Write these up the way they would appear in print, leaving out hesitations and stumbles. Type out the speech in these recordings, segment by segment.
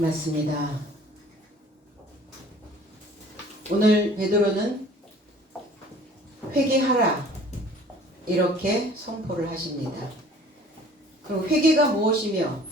맞습니다. 오늘 베드로는 회개하라 이렇게 선포를 하십니다. 그럼 회개가 무엇이며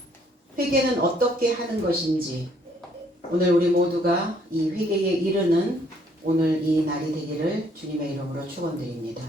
회개는 어떻게 하는 것인지 오늘 우리 모두가 이 회개에 이르는 오늘 이 날이 되기를 주님의 이름으로 축원드립니다.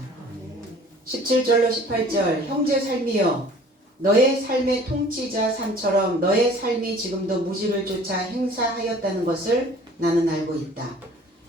17절로 18절 형제 삶이여 너의 삶의 통치자 삶처럼 너의 삶이 지금도 무지를 쫓아 행사하였다는 것을 나는 알고 있다.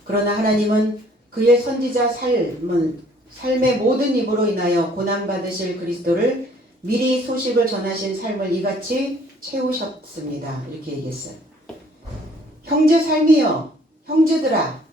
그러나 하나님은 그의 선지자 삶의 모든 입으로 인하여 고난받으실 그리스도를 미리 소식을 전하신 삶을 이같이 채우셨습니다. 이렇게 얘기했어요. 형제 삶이여 형제들아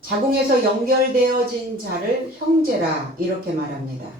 자궁에서 연결되어진 자를 형제라 이렇게 말합니다.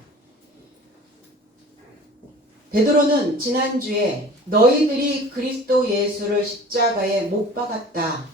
베드로는 지난주에 너희들이 그리스도 예수를 십자가에 못 박았다.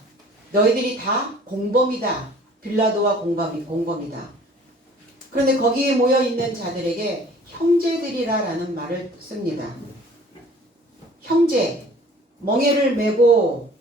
너희들이 다 공범이다. 빌라도와 공범이다. 그런데 거기에 모여있는 자들에게 형제들이라 라는 말을 씁니다. 형제, 멍에를 메고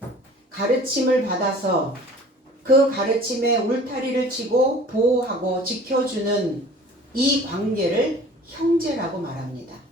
가르침을 받아서 그 가르침에 울타리를 치고 보호하고 지켜주는 이 관계를 형제라고 말합니다.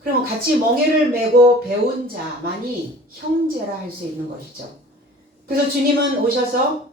그러면 같이 멍에를 메고 배운 자만이 형제라 할 수 있는 것이죠. 그래서 주님은 오셔서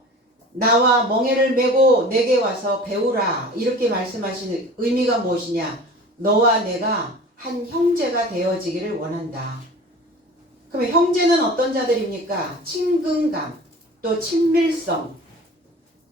나와 멍에를 메고 내게 와서 배우라 이렇게 말씀하시는 의미가 무엇이냐? 너와 내가 한 형제가 되어지기를 원한다. 그러면 형제는 어떤 자들입니까? 친근감, 또 친밀성,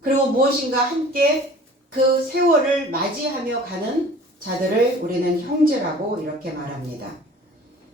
그리고 무엇인가 함께 그 세월을 맞이하며 가는 자들을 우리는 형제라고 이렇게 말합니다.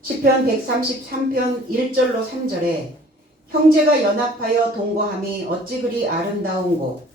시편 133편 1절로 3절에 형제가 연합하여 동거함이 어찌 그리 아름다운고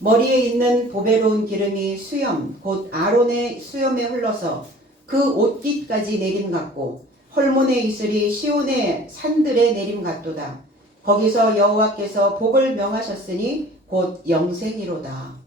머리에 있는 보배로운 기름이 수염 곧 아론의 수염에 흘러서 그 옷깃까지 내림 같고 헐몬의 이슬이 시온의 산들에 내림 같도다. 거기서 여호와께서 복을 명하셨으니 곧 영생이로다.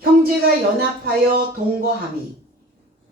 형제가 연합하여 동거함이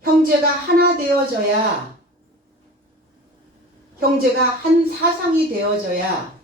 형제가 하나 되어져야 형제가 한 사상이 되어져야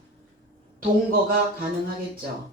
동거가 가능하겠죠.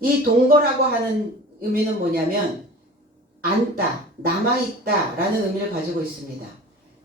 이 동거라고 하는 의미는 뭐냐면 안다, 남아있다 라는 의미를 가지고 있습니다.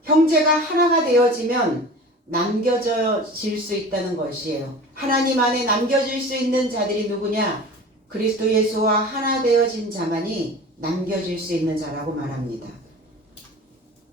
형제가 하나가 되어지면 남겨질 수 있다는 것이에요. 하나님 안에 남겨질 수 있는 자들이 누구냐? 그리스도 예수와 하나 되어진 자만이 남겨질 수 있는 자라고 말합니다.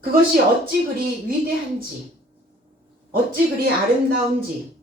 그것이 어찌 그리 위대한지, 어찌 그리 아름다운지,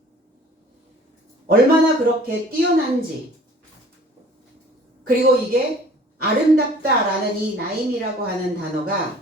얼마나 그렇게 뛰어난지, 그리고 이게 아름답다라는 이 나임이라고 하는 단어가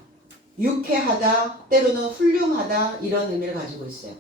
유쾌하다, 때로는 훌륭하다 이런 의미를 가지고 있어요.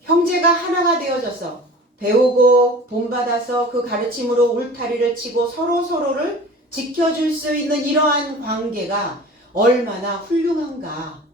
형제가 하나가 되어져서 배우고 본받아서 그 가르침으로 울타리를 치고 서로를 지켜줄 수 있는 이러한 관계가 얼마나 훌륭한가,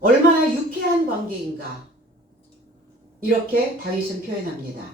얼마나 유쾌한 관계인가 이렇게 다윗은 표현합니다.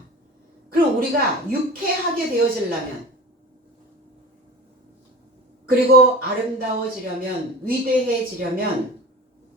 그럼 우리가 유쾌하게 되어지려면 그리고 아름다워지려면 위대해지려면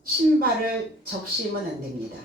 신발을 적시면 안 됩니다.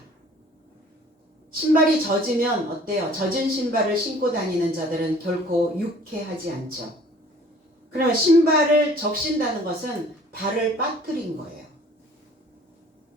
신발이 젖으면 어때요? 젖은 신발을 신고 다니는 자들은 결코 유쾌하지 않죠. 그러면 신발을 적신다는 것은 발을 빠뜨린 거예요.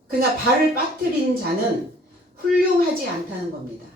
그러니까 발을 빠뜨린 자는 훌륭하지 않다는 겁니다.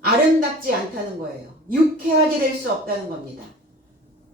아름답지 않다는 거예요. 유쾌하게 될 수 없다는 겁니다.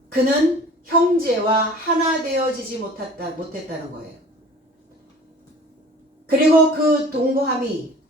그는 형제와 하나 되어지지 못했다는 거예요. 그리고 그 동거함이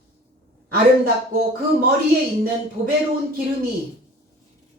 아름답고 그 머리에 있는 보배로운 기름이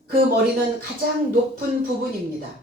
그 머리는 가장 높은 부분입니다.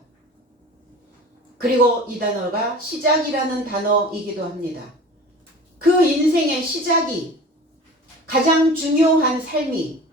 그리고 이 단어가 시작이라는 단어이기도 합니다. 그 인생의 시작이 가장 중요한 삶이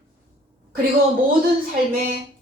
그리고 모든 삶의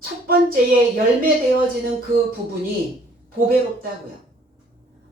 첫 번째에 열매되어지는 그 부분이 보배롭다고요.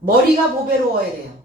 머리가 보배로워야 돼요.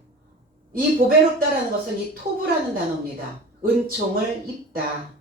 이 보배롭다라는 것은 이 토부라는 단어입니다. 은총을 입다.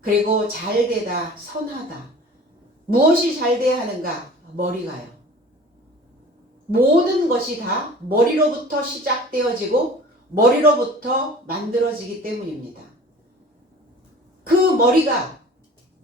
그리고 잘되다, 선하다. 무엇이 잘돼야 하는가? 머리가요. 모든 것이 다 머리로부터 시작되어지고 머리로부터 만들어지기 때문입니다. 그 머리가,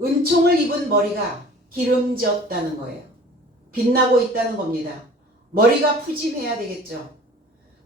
은총을 입은 머리가 기름졌다는 거예요. 빛나고 있다는 겁니다. 머리가 푸짐해야 되겠죠.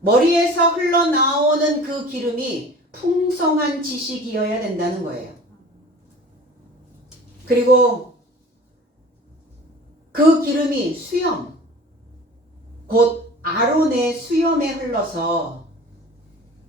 머리에서 흘러나오는 그 기름이 풍성한 지식이어야 된다는 거예요. 그리고 그 기름이 수염, 곧 아론의 수염에 흘러서,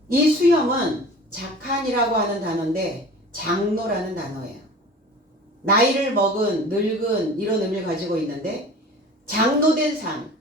이 수염은 자칸이라고 하는 단어인데 장로라는 단어예요. 나이를 먹은, 늙은 이런 의미를 가지고 있는데 장로된 삶.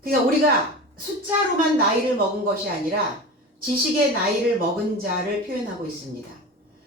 그러니까 우리가 숫자로만 나이를 먹은 것이 아니라 지식의 나이를 먹은 자를 표현하고 있습니다.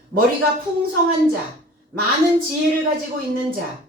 머리가 풍성한 자, 많은 지혜를 가지고 있는 자.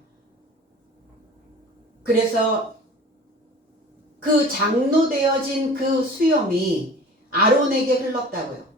그래서 그 장로되어진 그 수염이 아론에게 흘렀다고요.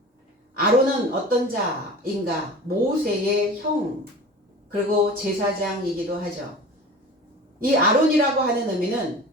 아론은 어떤 자인가? 모세의 형, 그리고 제사장이기도 하죠. 이 아론이라고 하는 의미는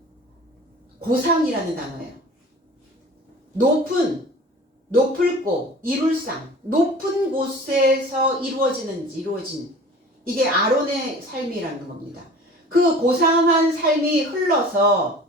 고상이라는 단어예요. 높을 곳, 이룰상, 높은 곳에서 이루어진 이게 아론의 삶이라는 겁니다. 그 고상한 삶이 흘러서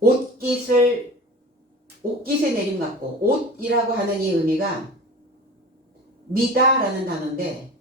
옷깃에 내림 같고, 옷이라고 하는 이 의미가 미다라는 단어인데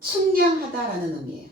측량하다라는 의미예요.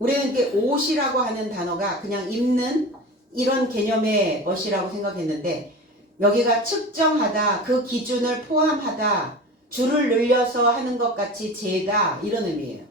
우리는 이렇게 옷이라고 하는 단어가 그냥 입는 이런 개념의 것이라고 생각했는데, 여기가 측정하다, 그 기준을 포함하다, 줄을 늘려서 하는 것 같이 재다, 이런 의미예요.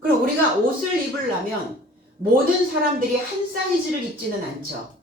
그럼 우리가 옷을 입으려면 모든 사람들이 한 사이즈를 입지는 않죠.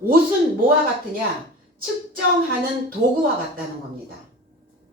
옷은 뭐와 같으냐? 측정하는 도구와 같다는 겁니다.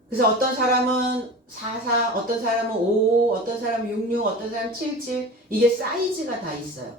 그래서 어떤 사람은 44, 어떤 사람은 55, 어떤 사람은 66, 어떤 사람은 77, 이게 사이즈가 다 있어요.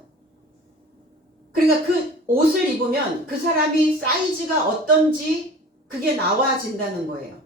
그러니까 그 옷을 입으면 그 사람이 사이즈가 어떤지 그게 나와진다는 거예요.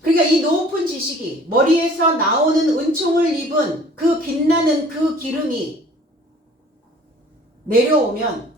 그러니까 이 높은 지식이, 머리에서 나오는 은총을 입은 그 빛나는 그 기름이 내려오면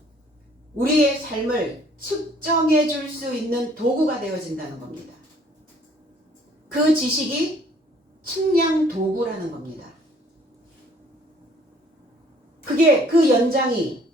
우리의 삶을 측정해 줄 수 있는 도구가 되어진다는 겁니다. 그 지식이 측량 도구라는 겁니다. 그게 그 연장이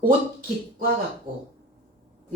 옷 깃과 같고,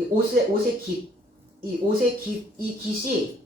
옷의 깃, 이 깃이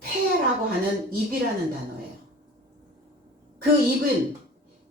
폐라고 하는 입이라는 단어예요. 그 입은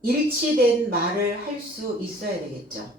일치된 말을 할 수 있어야 되겠죠.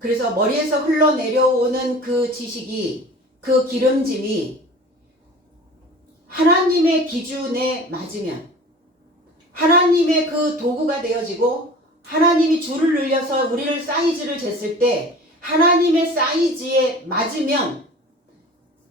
그래서 머리에서 흘러내려오는 그 지식이, 그 기름짐이 하나님의 기준에 맞으면, 하나님의 그 도구가 되어지고, 하나님이 줄을 늘려서 우리를 사이즈를 쟀을 때 하나님의 사이즈에 맞으면,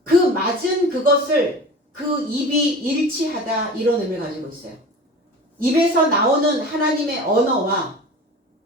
그 맞은 그것을, 그 입이 일치하다, 이런 의미를 가지고 있어요. 입에서 나오는 하나님의 언어와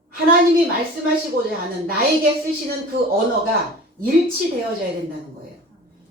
하나님이 말씀하시고자 하는, 나에게 쓰시는 그 언어가 일치되어져야 된다는 거예요.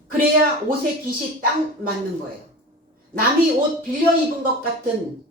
그래야 옷의 깃이 딱 맞는 거예요. 남이 옷 빌려 입은 것 같은,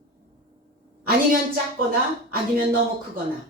아니면 작거나 아니면 너무 크거나.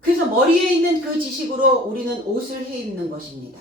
그래서 머리에 있는 그 지식으로 우리는 옷을 해 입는 것입니다.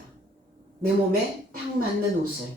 내 몸에 딱 맞는 옷을.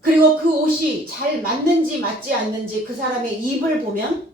그리고 그 옷이 잘 맞는지 맞지 않는지 그 사람의 입을 보면,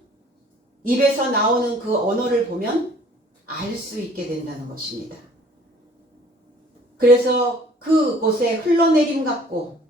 입에서 나오는 그 언어를 보면 알 수 있게 된다는 것입니다. 그래서 그곳에 흘러내림 같고,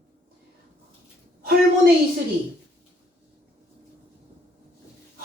헐몬의 이슬이,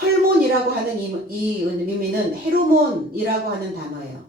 헐몬이라고 하는 이 의미는 헤르몬이라고 하는 단어예요.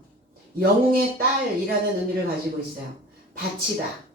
영웅의 딸이라는 의미를 가지고 있어요. 바치다.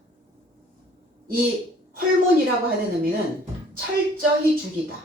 이 헐몬이라고 하는 의미는 철저히 죽이다.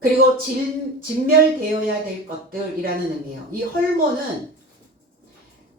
그리고 진멸되어야 될 것들이라는 의미예요. 이 헐몬은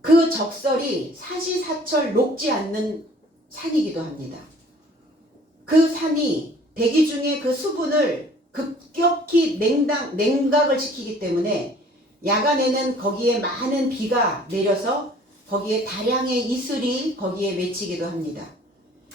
그 적설이 사시사철 녹지 않는 산이기도 합니다. 그 산이 대기 중에 그 수분을 급격히 냉각을 시키기 때문에 야간에는 거기에 많은 비가 내려서 거기에 다량의 이슬이 거기에 맺히기도 합니다.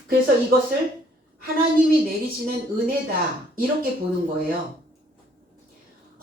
그래서 이것을 하나님이 내리시는 은혜다 이렇게 보는 거예요.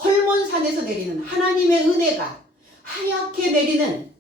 헐몬산에서 내리는 하나님의 은혜가 하얗게 내리는,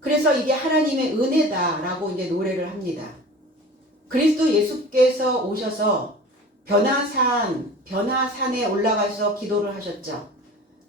그래서 이게 하나님의 은혜다라고 이제 노래를 합니다. 그리스도 예수께서 오셔서 변화산에 올라가서 기도를 하셨죠.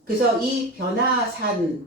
그래서 이 변화산을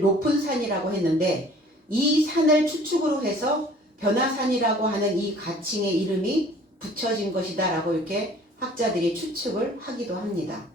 높은 산이라고 했는데 이 산을 추측으로 해서 변화산이라고 하는 이 가칭의 이름이 붙여진 것이다 라고 이렇게 학자들이 추측을 하기도 합니다.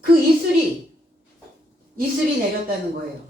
그 이슬이 내렸다는 거예요.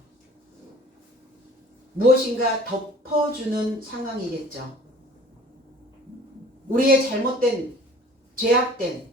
무엇인가 덮어주는 상황이겠죠. 우리의 잘못된, 죄악된,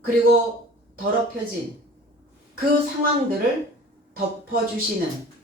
그리고 더럽혀진 그 상황들을 덮어주시는,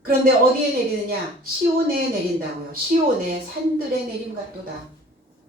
그런데 어디에 내리느냐? 시온에 내린다고요. 시온의 산들에 내림 같도다.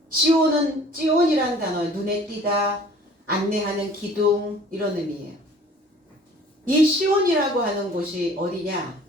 시온은 찌온이라는 단어에 눈에 띄다, 안내하는 기둥 이런 의미예요. 이 시온이라고 하는 곳이 어디냐?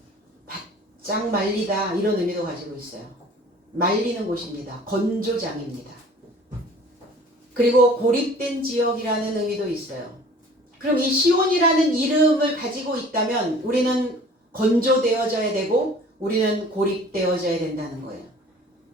바짝 말리다 이런 의미도 가지고 있어요. 말리는 곳입니다. 건조장입니다. 그리고 고립된 지역이라는 의미도 있어요. 그럼 이 시온이라는 이름을 가지고 있다면 우리는 건조되어져야 되고 우리는 고립되어져야 된다는 거예요.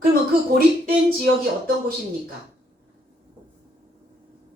그러면 그 고립된 지역이 어떤 곳입니까?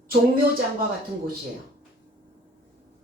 종묘장과 같은 곳이에요.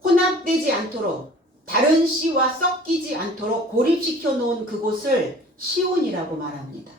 혼합되지 않도록, 다른 씨와 섞이지 않도록 고립시켜 놓은 그곳을 시온이라고 말합니다.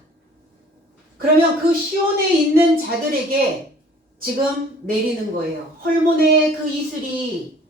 그러면 그 시온에 있는 자들에게 지금 내리는 거예요. 헐몬의 그 이슬이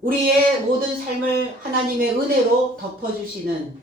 우리의 모든 삶을 하나님의 은혜로 덮어주시는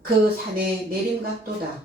그 산에 내림 같도다.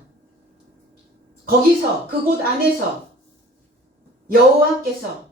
거기서, 그곳 안에서 여호와께서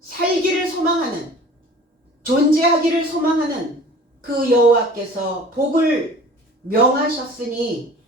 살기를 소망하는, 존재하기를 소망하는 그 여호와께서 복을 명하셨으니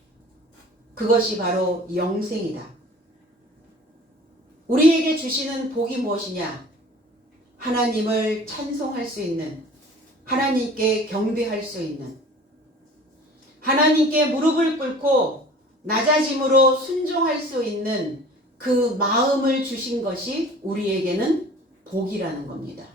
그것이 바로 영생이다. 우리에게 주시는 복이 무엇이냐? 하나님을 찬송할 수 있는, 하나님께 경배할 수 있는, 하나님께 무릎을 꿇고 낮아짐으로 순종할 수 있는 그 마음을 주신 것이 우리에게는 복이라는 겁니다.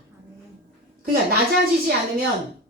그러니까 낮아지지 않으면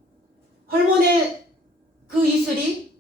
헐몬의 그 이슬이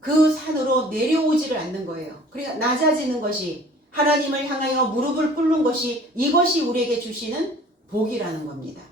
그 산으로 내려오지를 않는 거예요. 그러니까 낮아지는 것이, 하나님을 향하여 무릎을 꿇는 것이, 이것이 우리에게 주시는 복이라는 겁니다.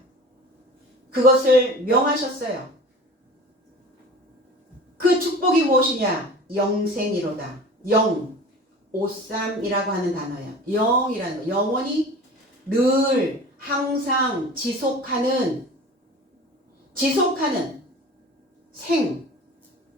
그것을 명하셨어요. 그 축복이 무엇이냐? 영생이로다. 영, 오쌈이라고 하는 단어예요. 영이라는 거. 영원히 늘 항상 지속하는 생,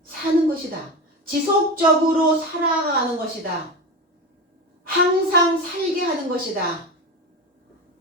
사는 것이다. 지속적으로 살아가는 것이다. 항상 살게 하는 것이다.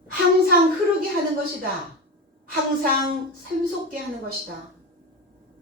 항상 흐르게 하는 것이다. 항상 샘솟게 하는 것이다.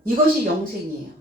이것이 영생이에요.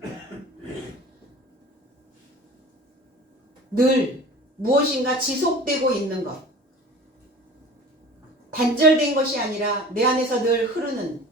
늘 무엇인가 지속되고 있는 것. 단절된 것이 아니라 내 안에서 늘 흐르는,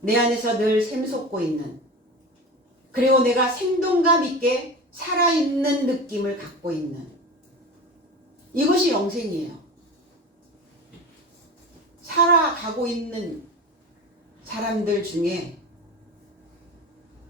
내 안에서 늘 샘솟고 있는, 그리고 내가 생동감 있게 살아있는 느낌을 갖고 있는, 이것이 영생이에요. 살아가고 있는 사람들 중에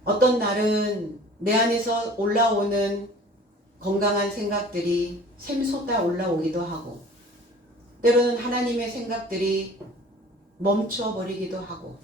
어떤 날은 내 안에서 올라오는 건강한 생각들이 샘솟아 올라오기도 하고, 때로는 하나님의 생각들이 멈춰버리기도 하고,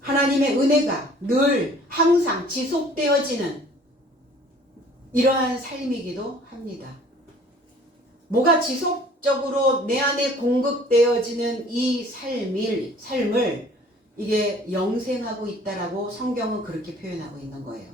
하나님의 은혜가 늘 항상 지속되어지는 이러한 삶이기도 합니다. 뭐가 지속적으로 내 안에 공급되어지는 이 삶을 이게 영생하고 있다라고 성경은 그렇게 표현하고 있는 거예요.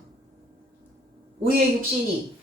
우리의 육신이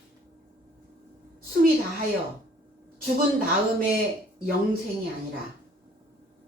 숨이 다하여 죽은 다음에 영생이 아니라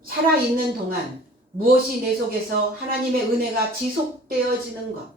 살아있는 동안 무엇이 내 속에서 하나님의 은혜가 지속되어지는 것,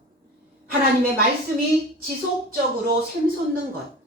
하나님의 말씀이 지속적으로 샘솟는 것,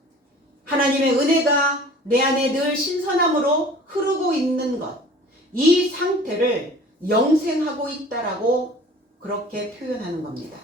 하나님의 은혜가 내 안에 늘 신선함으로 흐르고 있는 것, 이 상태를 영생하고 있다라고 그렇게 표현하는 겁니다.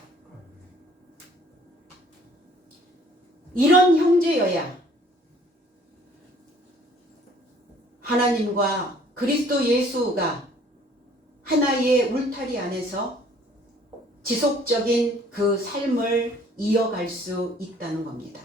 이런 형제여야 하나님과 그리스도 예수가 하나의 울타리 안에서 지속적인 그 삶을 이어갈 수 있다는 겁니다.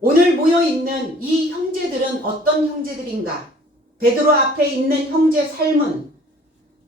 오늘 모여있는 이 형제들은 어떤 형제들인가? 베드로 앞에 있는 형제 삶은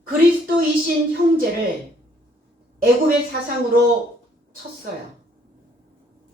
그리스도이신 형제를 애굽의 사상으로 쳤어요.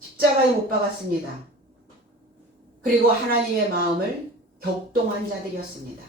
십자가에 못 박았습니다. 그리고 하나님의 마음을 격동한 자들이었습니다.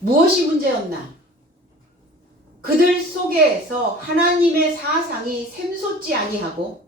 무엇이 문제였나? 그들 속에서 하나님의 사상이 샘솟지 아니하고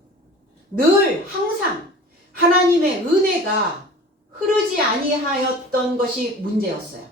늘 항상 하나님의 은혜가 흐르지 아니하였던 것이 문제였어요.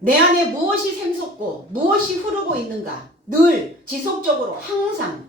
내 안에 무엇이 샘솟고 무엇이 흐르고 있는가? 늘 지속적으로 항상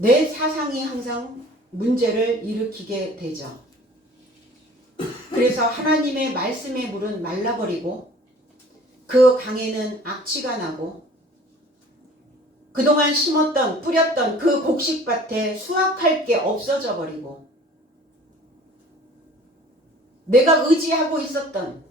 내 사상이 항상 문제를 일으키게 되죠. 그래서 하나님의 말씀의 물은 말라버리고 그 강에는 악취가 나고 그동안 심었던 뿌렸던 그 곡식밭에 수확할 게 없어져 버리고 내가 의지하고 있었던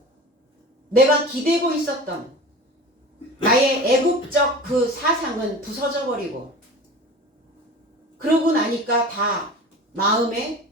내가 기대고 있었던 나의 애국적 그 사상은 부서져 버리고 그러고 나니까 다 마음에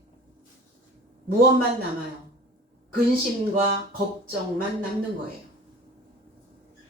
무엇만 남아요? 근심과 걱정만 남는 거예요.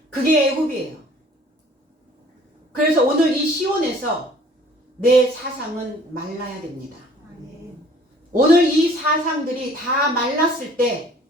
그게 애굽이에요. 그래서 오늘 이 시온에서 내 사상은 말라야 됩니다. 오늘 이 사상들이 다 말랐을 때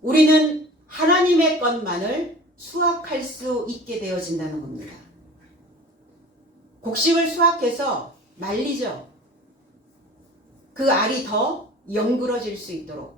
우리는 하나님의 것만을 수확할 수 있게 되어진다는 겁니다. 곡식을 수확해서 말리죠. 그 알이 더 영그러질 수 있도록.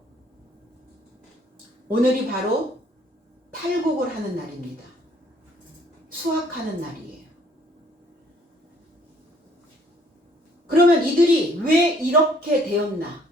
오늘이 바로 탈곡을 하는 날입니다. 수확하는 날이에요. 그러면 이들이 왜 이렇게 되었나?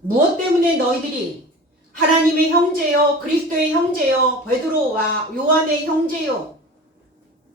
무엇 때문에 너희들이 하나님의 형제요, 그리스도의 형제요, 베드로와 요한의 형제요,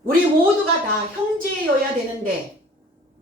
우리 모두가 다 형제여야 되는데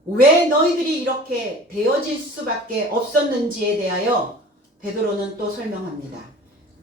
왜 너희들이 이렇게 되어질 수밖에 없었는지에 대하여 베드로는 또 설명합니다.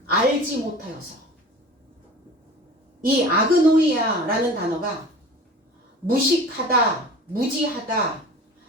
알지 못하여서. 이 아그노이아라는 단어가 무식하다, 무지하다,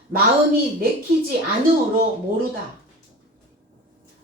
마음이 내키지 않음으로 모르다.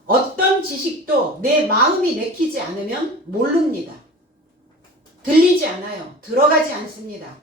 어떤 지식도 내 마음이 내키지 않으면 모릅니다. 들리지 않아요. 들어가지 않습니다.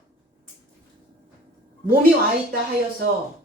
몸이 와 있다 하여서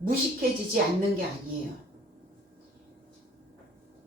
무식해지지 않는 게 아니에요.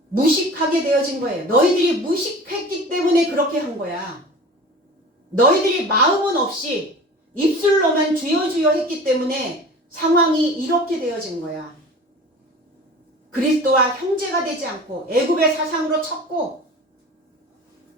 무식하게 되어진 거예요. 너희들이 무식했기 때문에 그렇게 한 거야. 너희들이 마음은 없이 입술로만 주여 주여 했기 때문에 상황이 이렇게 되어진 거야. 그리스도와 형제가 되지 않고 애굽의 사상으로 쳤고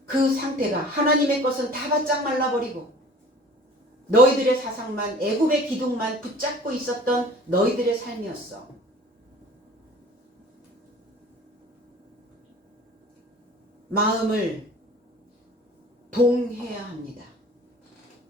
그 상태가 하나님의 것은 다 바짝 말라버리고 너희들의 사상만 애굽의 기둥만 붙잡고 있었던 너희들의 삶이었어. 마음을 동해야 합니다.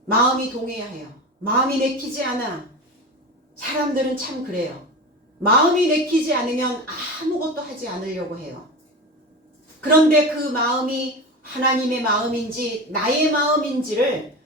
마음이 동해야 해요. 마음이 내키지 않아. 사람들은 참 그래요. 마음이 내키지 않으면 아무것도 하지 않으려고 해요. 그런데 그 마음이 하나님의 마음인지 나의 마음인지를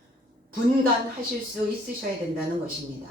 분간하실 수 있으셔야 된다는 것입니다.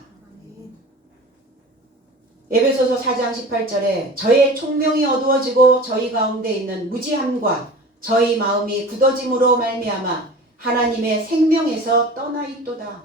에베소서 4장 18절에 저의 총명이 어두워지고 저희 가운데 있는 무지함과 저희 마음이 굳어짐으로 말미암아 하나님의 생명에서 떠나 있도다.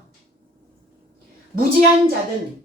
무지한 자든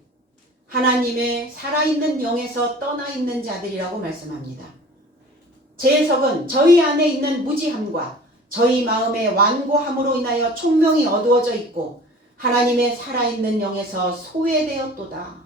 하나님의 살아있는 영에서 떠나 있는 자들이라고 말씀합니다. 제 해석은 저희 안에 있는 무지함과 저희 마음의 완고함으로 인하여 총명이 어두워져 있고 하나님의 살아있는 영에서 소외되었도다.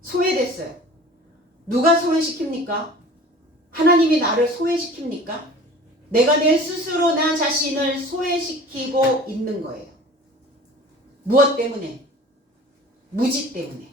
소외됐어요. 누가 소외시킵니까? 하나님이 나를 소외시킵니까? 내가 내 스스로 나 자신을 소외시키고 있는 거예요. 무엇 때문에? 무지 때문에.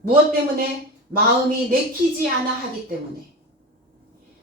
무엇 때문에? 마음이 내키지 않아 하기 때문에.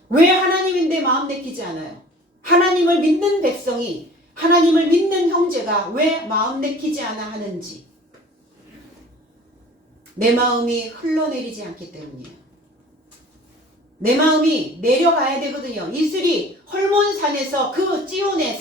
왜 하나님인데 마음 내키지 않아요? 하나님을 믿는 백성이 하나님을 믿는 형제가 왜 마음 내키지 않아 하는지, 내 마음이 흘러내리지 않기 때문이에요. 내 마음이 내려가야 되거든요. 이슬이 헐몬산에서 그 시온의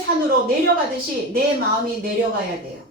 산으로 내려가듯이 내 마음이 내려가야 돼요.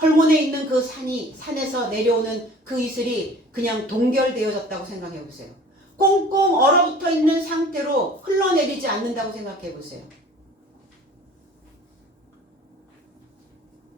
헐몬에 있는 그 산에서 내려오는 그 이슬이 그냥 동결되어졌다고 생각해 보세요. 꽁꽁 얼어붙어 있는 상태로 흘러내리지 않는다고 생각해 보세요.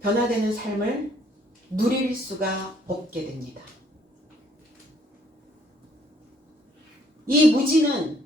변화되는 삶을 누릴 수가 없게 됩니다. 이 무지는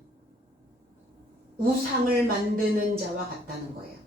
우상을 만드는 자와 같다는 거예요.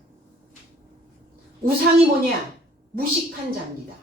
우상이 뭐냐? 무식한 자입니다.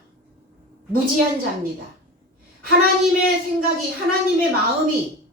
무지한 자입니다. 하나님의 생각이, 하나님의 마음이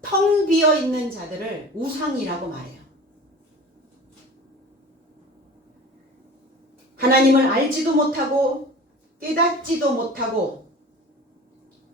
텅 비어 있는 자들을 우상이라고 말해요. 하나님을 알지도 못하고 깨닫지도 못하고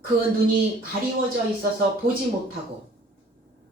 그 눈이 가리워져 있어서 보지 못하고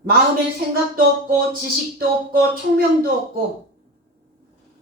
마음엔 생각도 없고 지식도 없고 총명도 없고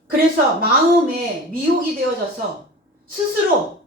그래서 마음에 미혹이 되어져서 스스로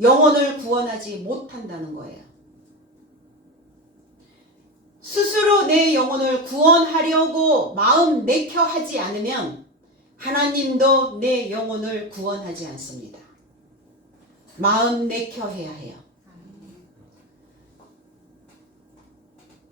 영혼을 구원하지 못한다는 거예요. 스스로 내 영혼을 구원하려고 마음 내켜 하지 않으면 하나님도 내 영혼을 구원하지 않습니다. 마음 내켜 해야 해요.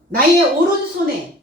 나의 오른손에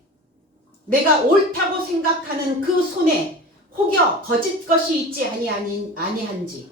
내가 옳다고 생각하는 그 손에 혹여 거짓 것이 있지 아니한지,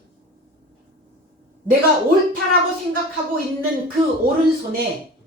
내가 옳다라고 생각하고 있는 그 오른손에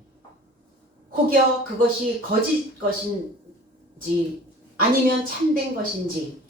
혹여 그것이 거짓 것인지 아니면 참된 것인지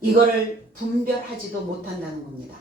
이거를 분별하지도 못한다는 겁니다.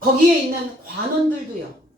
거기에 있는 관원들도요,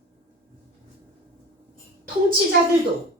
통치자들도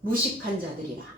무식한 자들이라.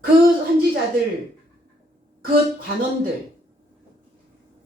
그 선지자들, 그 관원들,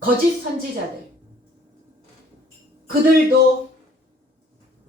거짓 선지자들, 그들도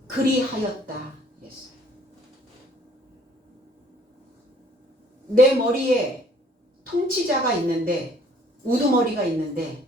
그리하였다 그랬어요. 내 머리에 통치자가 있는데, 우두머리가 있는데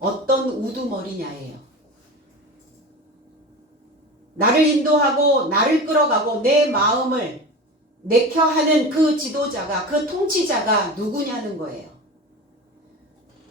어떤 우두머리냐예요. 나를 인도하고 나를 끌어가고 내 마음을 내켜 하는 그 지도자가, 그 통치자가 누구냐는 거예요.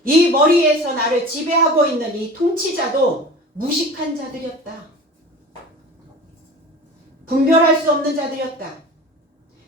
이 머리에서 나를 지배하고 있는 이 통치자도 무식한 자들이었다. 분별할 수 없는 자들이었다.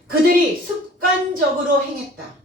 그들이 습관적으로 행했다.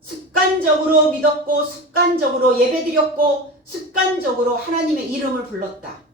습관적으로 믿었고 습관적으로 예배드렸고 습관적으로 하나님의 이름을 불렀다.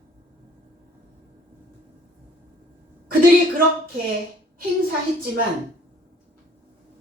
그들이 그렇게 행사했지만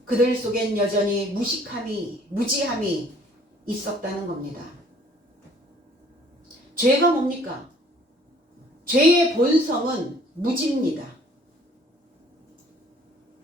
그들 속엔 여전히 무식함이, 무지함이 있었다는 겁니다. 죄가 뭡니까? 죄의 본성은 무지입니다.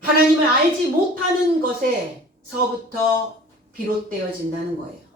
하나님을 알지 못하는 것에서부터 비롯되어진다는 거예요.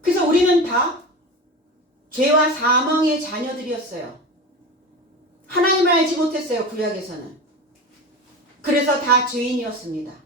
그래서 우리는 다 죄와 사망의 자녀들이었어요. 하나님을 알지 못했어요, 구약에서는. 그래서 다 죄인이었습니다.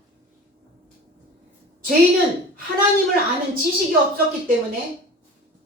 죄인은 하나님을 아는 지식이 없었기 때문에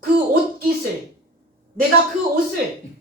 그 옷깃을, 내가 그 옷을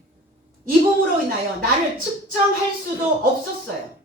입음으로 인하여 나를 측정할 수도 없었어요.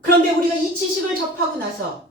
그런데 우리가 이 지식을 접하고 나서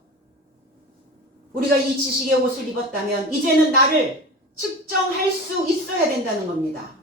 우리가 이 지식의 옷을 입었다면 이제는 나를 측정할 수 있어야 된다는 겁니다.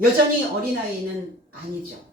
여전히 어린아이는 아니죠.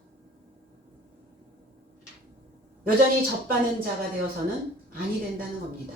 여전히 접가는 자가 되어서는 아니 된다는 겁니다.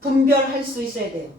분별할 수 있어야 돼요.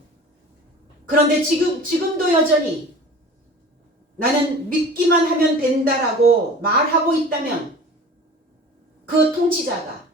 그런데 지금도 여전히 나는 믿기만 하면 된다라고 말하고 있다면 그 통치자가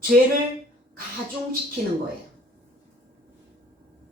죄를 가중시키는 거예요.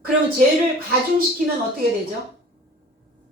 그럼 죄를 가중시키면 어떻게 되죠?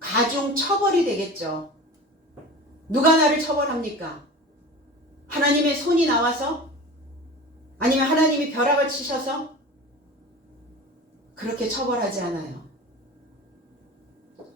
가중 처벌이 되겠죠. 누가 나를 처벌합니까? 하나님의 손이 나와서? 아니면 하나님이 벼락을 치셔서? 그렇게 처벌하지 않아요.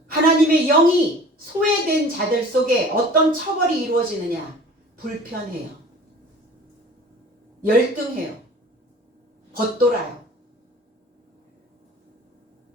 하나님의 영이 소외된 자들 속에 어떤 처벌이 이루어지느냐? 불편해요. 열등해요. 겉돌아요.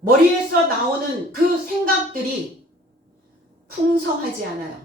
머리에서 나오는 그 생각들이 풍성하지 않아요.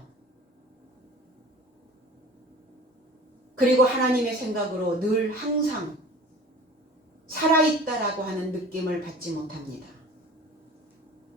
그리고 하나님의 생각으로 늘 항상 살아있다라고 하는 느낌을 받지 못합니다.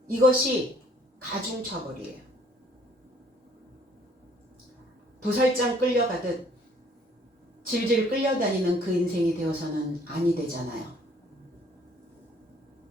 이것이 가중처벌이에요. 도살장 끌려가듯 질질 끌려다니는 그 인생이 되어서는 아니 되잖아요.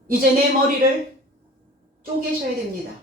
이제 내 머리를 쪼개셔야 됩니다.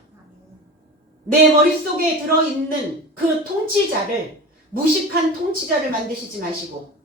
내 머릿속에 들어있는 그 통치자를, 무식한 통치자를 만드시지 마시고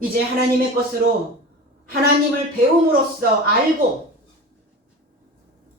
이제 하나님의 것으로 하나님을 배움으로써 알고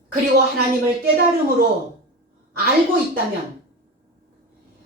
그리고 하나님을 깨달음으로 알고 있다면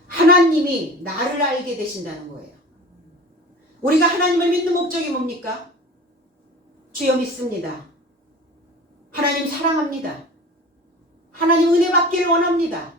하나님이 나를 알게 되신다는 거예요. 우리가 하나님을 믿는 목적이 뭡니까? 주여 믿습니다. 하나님 사랑합니다. 하나님 은혜 받기를 원합니다.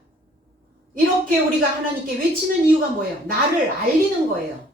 이렇게 우리가 하나님께 외치는 이유가 뭐예요? 나를 알리는 거예요.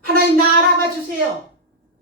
하나님 나 알아봐 주세요.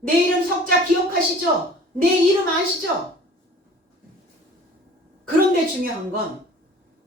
내 이름 석자 기억하시죠? 내 이름 아시죠? 그런데 중요한 건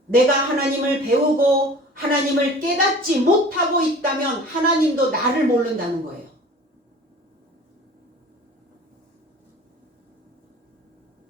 내가 하나님을 배우고 하나님을 깨닫지 못하고 있다면 하나님도 나를 모른다는 거예요.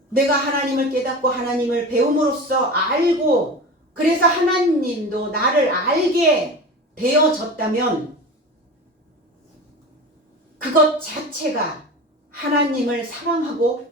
내가 하나님을 깨닫고 하나님을 배움으로써 알고 그래서 하나님도 나를 알게 되어졌다면 그것 자체가 하나님을 사랑하고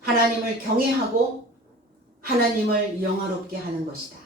하나님을 경외하고 하나님을 영화롭게 하는 것이다.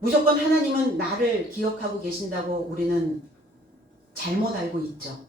무조건 하나님은 나를 기억하고 계신다고 우리는 잘못 알고 있죠.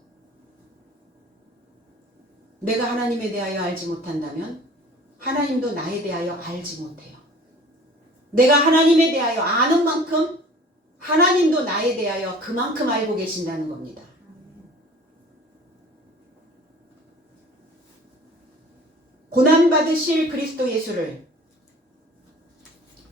내가 하나님에 대하여 알지 못한다면 하나님도 나에 대하여 알지 못해요. 내가 하나님에 대하여 아는 만큼 하나님도 나에 대하여 그만큼 알고 계신다는 겁니다. 고난받으실 그리스도 예수를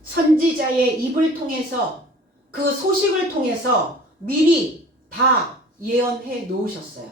선지자의 입을 통해서 그 소식을 통해서 미리 다 예언해 놓으셨어요.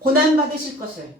고난받으실 것을.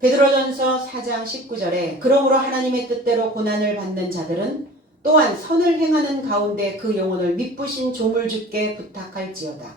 베드로전서 4장 19절에 그러므로 하나님의 뜻대로 고난을 받는 자들은 또한 선을 행하는 가운데 그 영혼을 미쁘신 조물주께 부탁할지어다.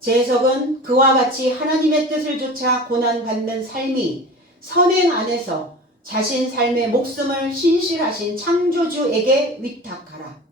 제 해석은 그와 같이 하나님의 뜻을 좇아 고난받는 삶이 선행 안에서 자신 삶의 목숨을 신실하신 창조주에게 위탁하라.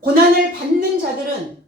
고난을 받는 자들은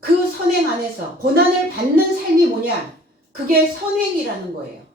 그 선행 안에서 고난을 받는 삶이 뭐냐? 그게 선행이라는 거예요.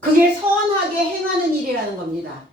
그게 선하게 행하는 일이라는 겁니다.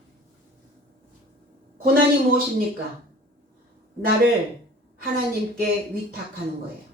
고난이 무엇입니까? 나를 하나님께 위탁하는 거예요.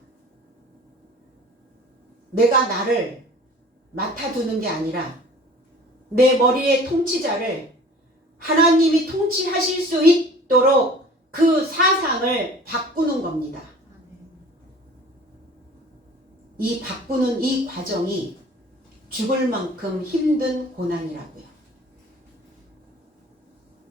내가 나를 맡아두는 게 아니라 내 머리의 통치자를 하나님이 통치하실 수 있도록 그 사상을 바꾸는 겁니다. 이 바꾸는 이 과정이 죽을 만큼 힘든 고난이라고요.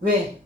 왜?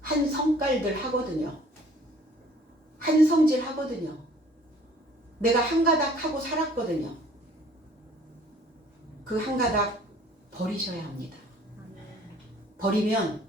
한 성깔들 하거든요. 한 성질 하거든요. 내가 한 가닥 하고 살았거든요. 그 한 가닥 버리셔야 합니다. 버리면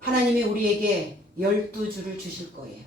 하나님이 우리에게 12줄을 주실 거예요.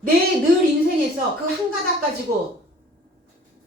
내 늘 인생에서 그 한 가닥 가지고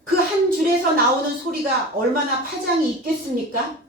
그 한 줄에서 나오는 소리가 얼마나 파장이 있겠습니까?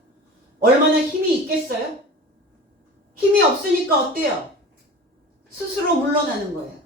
얼마나 힘이 있겠어요? 힘이 없으니까 어때요? 스스로 물러나는 거예요.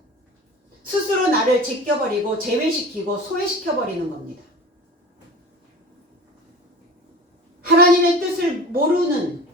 스스로 나를 제껴버리고 제외시키고 소외시켜버리는 겁니다. 하나님의 뜻을 모르는,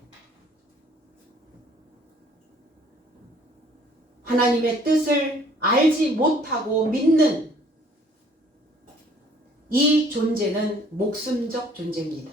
하나님의 뜻을 알지 못하고 믿는 이 존재는 목숨적 존재입니다.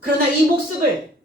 그러나 이 목숨을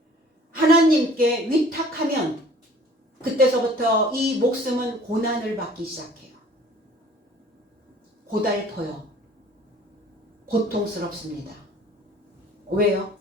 하나님께 위탁하면 그때서부터 이 목숨은 고난을 받기 시작해요. 고달퍼요. 고통스럽습니다. 왜요?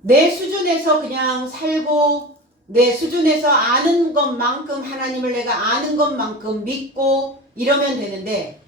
내 수준에서 그냥 살고 내 수준에서 아는 것만큼 하나님을 내가 아는 것만큼 믿고 이러면 되는데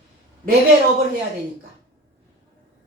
레벨업을 해야 되니까.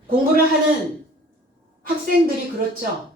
공부를 하는 학생들이 그렇죠.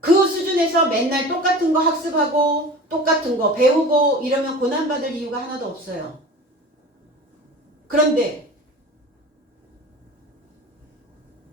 그 수준에서 맨날 똑같은 거 학습하고 똑같은 거 배우고 이러면 고난받을 이유가 하나도 없어요. 그런데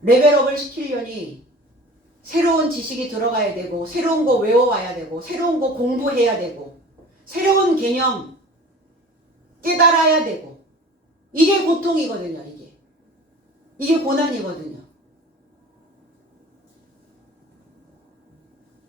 레벨업을 시키려니 새로운 지식이 들어가야 되고 새로운 거 외워와야 되고 새로운 거 공부해야 되고 새로운 개념 깨달아야 되고 이게 고통이거든요. 이게 고난이거든요.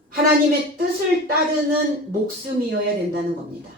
하나님의 뜻을 따르는 목숨이어야 된다는 겁니다.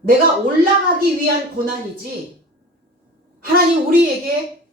내가 올라가기 위한 고난이지 하나님 우리에게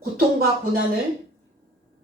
고통과 고난을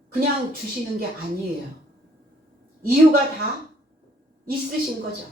그냥 주시는 게 아니에요. 이유가 다 있으신 거죠.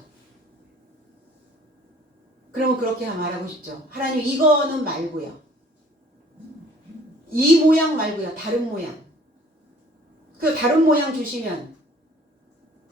그러면 그렇게 말하고 싶죠. 하나님 이거는 말고요. 이 모양 말고요. 다른 모양. 그 다른 모양 주시면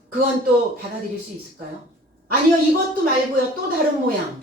그건 또 받아들일 수 있을까요? 아니요. 이것도 말고요. 또 다른 모양.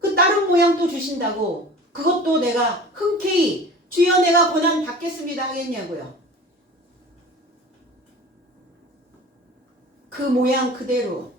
그 다른 모양 또 주신다고 그것도 내가 흔쾌히 주여 내가 고난 받겠습니다 하겠냐고요. 그 모양 그대로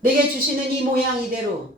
내게 주시는 이 모양 이대로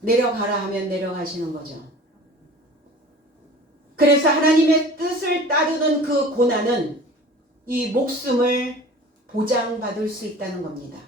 내려가라 하면 내려가시는 거죠. 그래서 하나님의 뜻을 따르는 그 고난은 이 목숨을 보장받을 수 있다는 겁니다.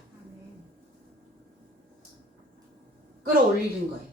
끌어올리는 거예요.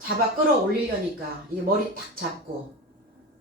잡아 끌어올리려니까 이 머리 탁 잡고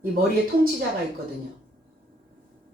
이 머리에 통치자가 있거든요.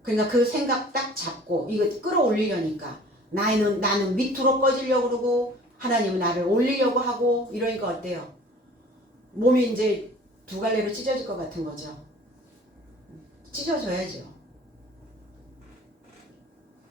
그러니까 그 생각 딱 잡고 이거 끌어올리려니까 나는 밑으로 꺼지려고 그러고 하나님은 나를 올리려고 하고 이러니까 어때요? 몸이 이제 두 갈래로 찢어질 것 같은 거죠. 찢어져야죠.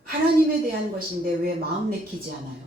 하나님에 대한 것인데 왜 마음 내키지 않아요?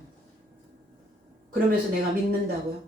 그러면서 내가 믿는다고요?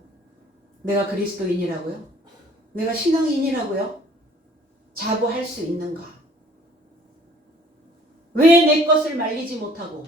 내가 그리스도인이라고요? 내가 신앙인이라고요? 자부할 수 있는가? 왜 내 것을 말리지 못하고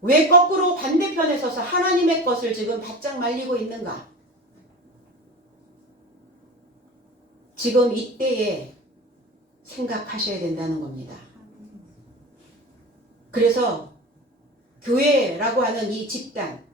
왜 거꾸로 반대편에 서서 하나님의 것을 지금 바짝 말리고 있는가? 지금 이때에 생각하셔야 된다는 겁니다. 그래서 교회라고 하는 이 집단,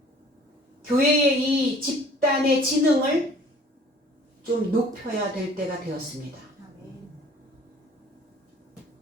교회의 이 집단의 지능을 좀 높여야 될 때가 되었습니다.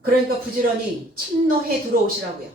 그러니까 부지런히 침노해 들어오시라고요.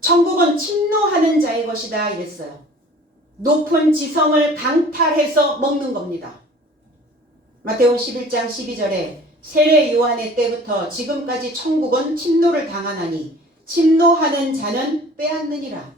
천국은 침노하는 자의 것이다 이랬어요. 높은 지성을 강탈해서 먹는 겁니다. 마태복음 11장 12절에 세례 요한의 때부터 지금까지 천국은 침노를 당하나니 침노하는 자는 빼앗느니라.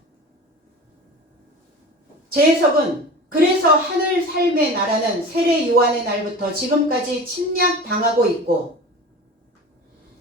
제 해석은 그래서 하늘 삶의 나라는 세례 요한의 날부터 지금까지 침략당하고 있고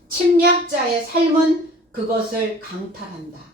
침략자의 삶은 그것을 강탈한다.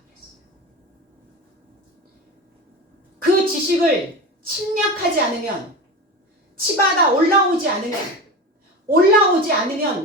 그 지식을 침략하지 않으면 치받아 올라오지 않으면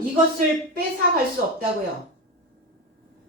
이것을 뺏어갈 수 없다고요.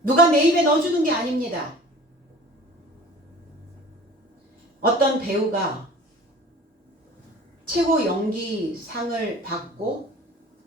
누가 내 입에 넣어주는 게 아닙니다. 어떤 배우가 최고 연기상을 받고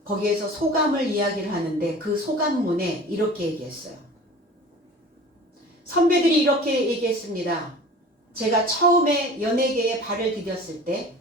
거기에서 소감을 이야기를 하는데 그 소감문에 이렇게 얘기했어요. 선배들이 이렇게 얘기했습니다. 제가 처음에 연예계에 발을 디뎠을 때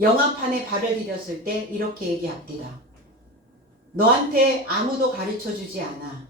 영화판에 발을 디뎠을 때 이렇게 얘기합니다. 너한테 아무도 가르쳐주지 않아.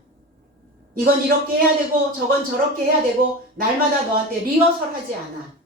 이건 이렇게 해야 되고 저건 저렇게 해야 되고 날마다 너한테 리허설 하지 않아.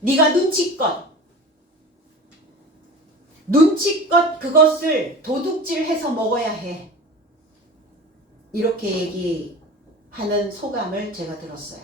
네가 눈치껏 그것을 도둑질해서 먹어야 해. 이렇게 얘기하는 소감을 제가 들었어요.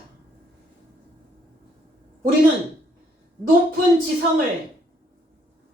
우리는 높은 지성을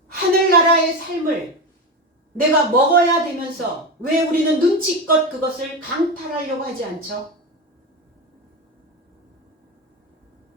하늘나라의 삶을 내가 먹어야 되면서 왜 우리는 눈치껏 그것을 강탈하려고 하지 않죠?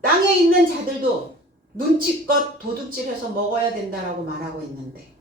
땅에 있는 자들도 눈치껏 도둑질해서 먹어야 된다라고 말하고 있는데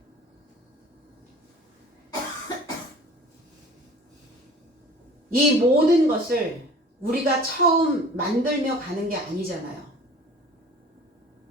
이 모든 것을 우리가 처음 만들며 가는 게 아니잖아요.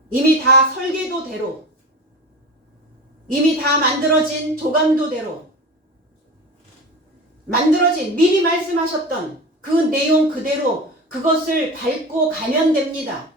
이미 다 설계도대로, 이미 다 만들어진 조감도대로 만들어진 미리 말씀하셨던 그 내용 그대로 그것을 밟고 가면 됩니다.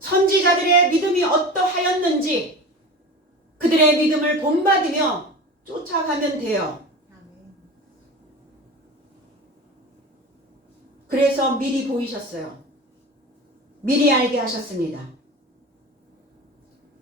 선지자들의 믿음이 어떠하였는지 그들의 믿음을 본받으며 쫓아가면 돼요. 그래서 미리 보이셨어요. 미리 알게 하셨습니다.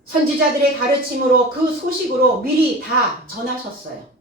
선지자들의 가르침으로 그 소식으로 미리 다 전하셨어요.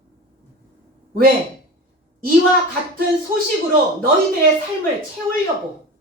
왜? 이와 같은 소식으로 너희들의 삶을 채우려고,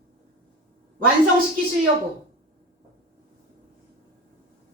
완성시키시려고,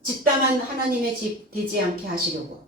집담한 하나님의 집 되지 않게 하시려고,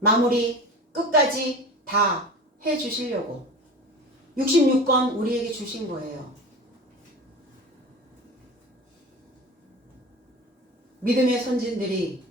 마무리 끝까지 다 해주시려고 66권 우리에게 주신 거예요. 믿음의 선진들이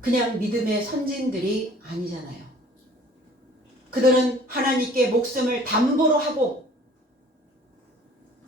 그냥 믿음의 선진들이 아니잖아요. 그들은 하나님께 목숨을 담보로 하고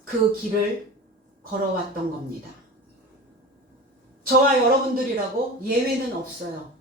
그 길을 걸어왔던 겁니다. 저와 여러분들이라고 예외는 없어요.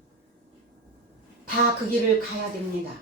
다 그 길을 가야 됩니다.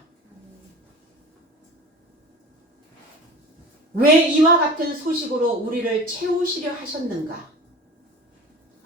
왜 이와 같은 소식으로 우리를 채우시려 하셨는가?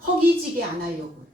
허기지게 안 하려고.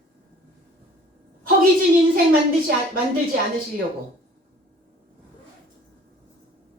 허기진 인생 만들지 않으시려고.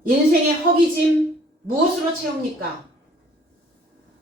인생의 허기짐 무엇으로 채웁니까?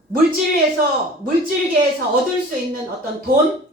물질계에서 얻을 수 있는 어떤 돈,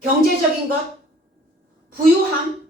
경제적인 것, 부유함,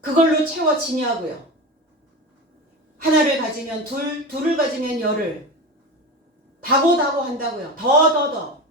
그걸로 채워지냐고요. 하나를 가지면 둘을 가지면 열을, 다고 한다고요. 더.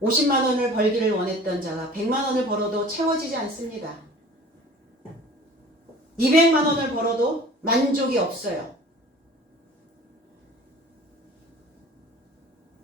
50만 원을 벌기를 원했던 자가 100만 원을 벌어도 채워지지 않습니다. 200만 원을 벌어도 만족이 없어요.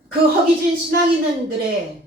그 허기진 신앙인들의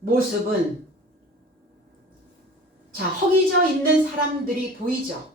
모습은 허기져 있는 사람들이 보이죠.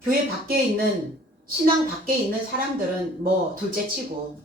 교회 밖에 있는, 신앙 밖에 있는 사람들은 둘째치고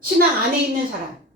신앙 안에 있는 사람,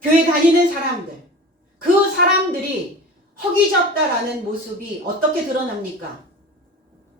교회 다니는 사람들, 그 사람들이 허기졌다라는 모습이 어떻게 드러납니까?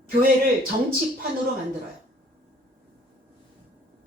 교회를 정치판으로 만들어요.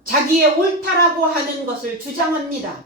자기의 옳다라고 하는 것을 주장합니다.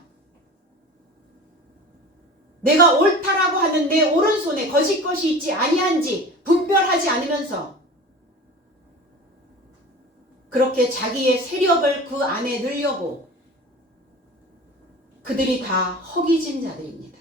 내가 옳다라고 하는 내 오른손에 거짓 것이 있지 아니한지 분별하지 않으면서 그렇게 자기의 세력을 그 안에 넣으려고 그들이 다 허기진 자들입니다.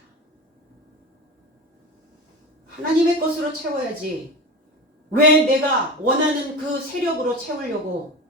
하나님의 것으로 채워야지 왜 내가 원하는 그 세력으로 채우려고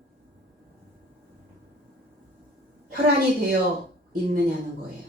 혈안이 되어 있느냐는 거예요.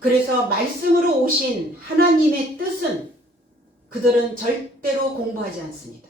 그래서 말씀으로 오신 하나님의 뜻은 그들은 절대로 공부하지 않습니다.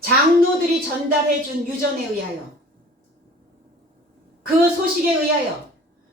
장로들이 전달해 준 유전에 의하여, 그 소식에 의하여,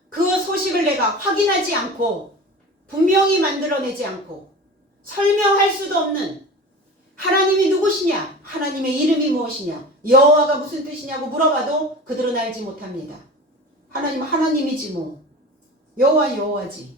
그 소식을 내가 확인하지 않고 분명히 만들어내지 않고 설명할 수도 없는 하나님이 누구시냐, 하나님의 이름이 무엇이냐, 여호와가 무슨 뜻이냐고 물어봐도 그들은 알지 못합니다. 하나님은 하나님이지 뭐, 여호와 여호와지.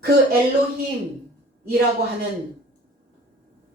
그 엘로힘이라고 하는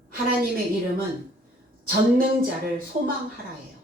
하나님의 이름은 전능자를 소망하라예요.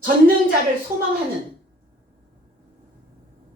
전능자를 소망하는,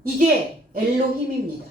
이게 엘로힘입니다.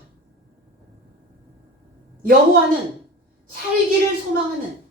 여호와는 살기를 소망하는.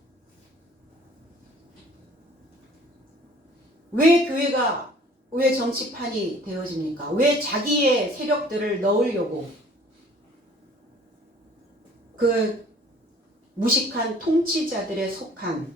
왜 정치판이 되어집니까? 왜 자기의 세력들을 넣으려고 무식한 통치자들에 속한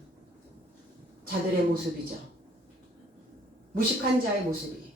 자들의 모습이죠. 무식한 자의 모습이.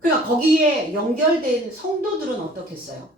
그러니까 거기에 연결된 성도들은 어떻겠어요?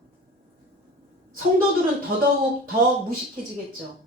성도들은 더더욱 더 무식해지겠죠.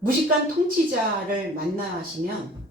무식한 통치자를 만나시면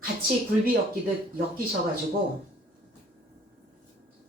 같이 굴비 엮이듯 엮이셔가지고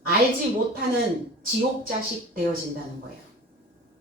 알지 못하는 지옥 자식 되어진다는 거예요.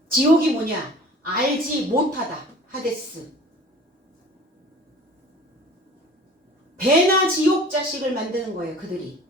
지옥이 뭐냐? 알지 못하다. 하데스. 배나 지옥 자식을 만드는 거예요. 그들이.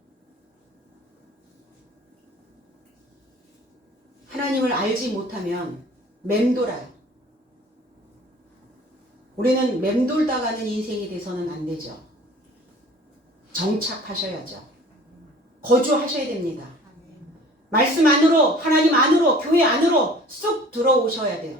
하나님을 알지 못하면 맴돌아요. 우리는 맴돌다가는 인생이 돼서는 안 되죠. 정착하셔야죠. 거주하셔야 됩니다. 말씀 안으로, 하나님 안으로, 교회 안으로 쑥 들어오셔야 돼요.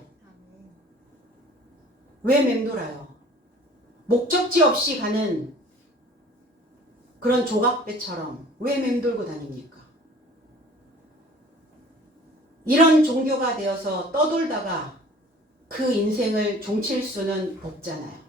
왜 맴돌아요? 목적지 없이 가는 그런 조각배처럼 왜 맴돌고 다닙니까? 이런 종교가 되어서 떠돌다가 그 인생을 종칠 수는 없잖아요.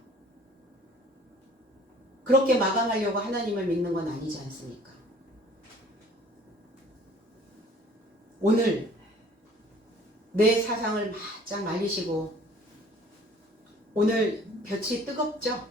그렇게 마감하려고 하나님을 믿는 건 아니지 않습니까? 오늘 내 사상을 바짝 말리시고 오늘 볕이 뜨겁죠?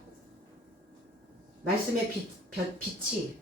말씀의 빛이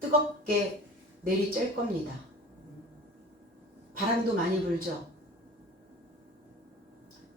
뜨겁게 내리쬐을 겁니다. 바람도 많이 불죠?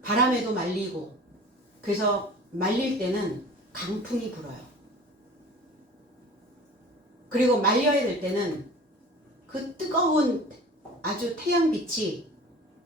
바람에도 말리고 그래서 말릴 때는 강풍이 불어요. 그리고 말려야 될 때는 그 뜨거운 아주 태양빛이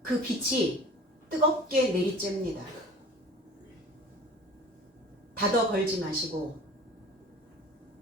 그 빛이 뜨겁게 내리쬐입니다. 다더 걸지 마시고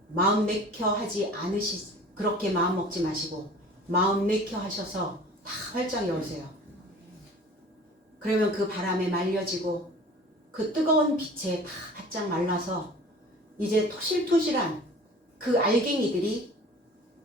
마음 내켜 하지 그렇게 마음 먹지 마시고 마음 내켜 하셔서 다 활짝 여세요. 그러면 그 바람에 말려지고 그 뜨거운 빛에 다 바짝 말라서 이제 토실토실한 그 알갱이들이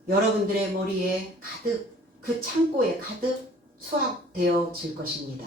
여러분들의 머리에 가득 그 창고에 가득 수확되어질 것입니다.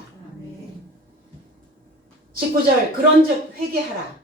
19절 그런즉 회개하라.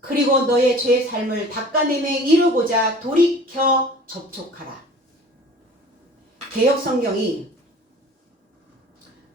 그리고 너의 죄의 삶을 닦아내매 이루고자 돌이켜 접촉하라. 개역성경이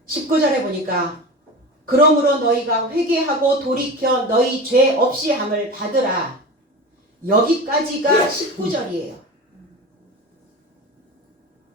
19절에 보니까 그러므로 너희가 회개하고 돌이켜 너희 죄 없이 함을 받으라. 여기까지가 19절이에요.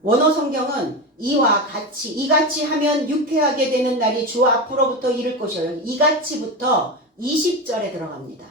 원어 성경은 이같이 하면 유쾌하게 되는 날이 주 앞으로부터 이를 것이요. 이같이부터 20절에 들어갑니다.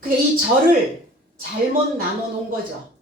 그러니까 이 절을 잘못 나눠 놓은 거죠.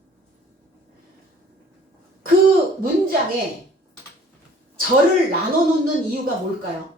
그 문장에 절을 나눠 놓는 이유가 뭘까요?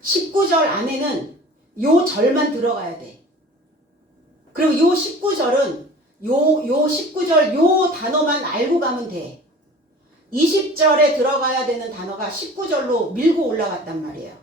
19절 안에는 요 절만 들어가야 돼. 그리고 요 19절은 요 19절 요 단어만 알고 가면 돼. 20절에 들어가야 되는 단어가 19절로 밀고 올라갔단 말이에요.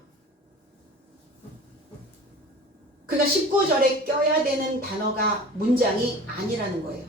그러니까 19절에 껴야 되는 단어가 문장이 아니라는 거예요.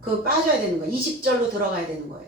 그거 빠져야 되는 거예요. 20절로 들어가야 되는 거예요.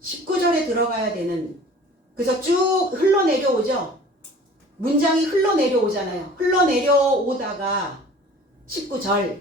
19절에 들어가야 되는, 그래서 쭉 흘러내려오죠. 문장이 흘러내려오잖아요. 흘러내려오다가 19절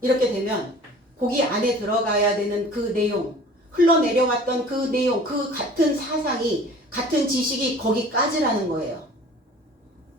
이렇게 되면 거기 안에 들어가야 되는 그 내용, 흘러내려왔던 그 내용, 그 같은 사상이, 같은 지식이 거기까지라는 거예요.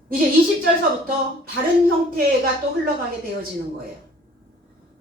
이제 20절서부터 다른 형태가 또 흘러가게 되어지는 거예요.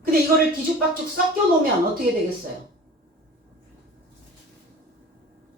근데 이거를 뒤죽박죽 섞여 놓으면 어떻게 되겠어요?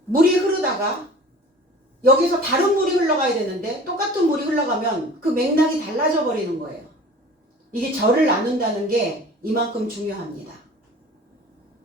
물이 흐르다가 여기서 다른 물이 흘러가야 되는데 똑같은 물이 흘러가면 그 맥락이 달라져 버리는 거예요. 이게 절을 나눈다는 게 이만큼 중요합니다.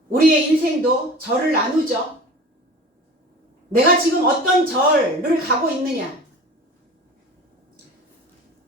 우리의 인생도 절을 나누죠. 내가 지금 어떤 절을 가고 있느냐,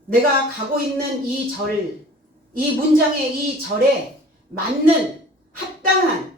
내가 가고 있는 이 절, 이 문장의 이 절에 맞는 합당한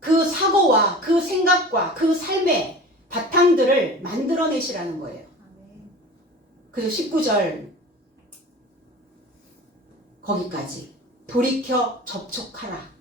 그 사고와 그 생각과 그 삶의 바탕들을 만들어내시라는 거예요. 그래서 19절 거기까지 돌이켜 접촉하라.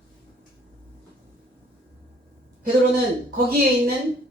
베드로는 거기에 있는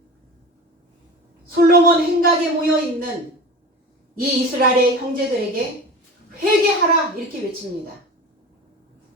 솔로몬 행각에 모여 있는 이 이스라엘의 형제들에게 회개하라 이렇게 외칩니다.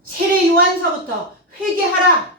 세례 요한서부터 회개하라.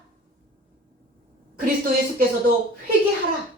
그리스도 예수께서도 회개하라.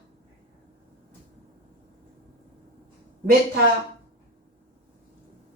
메타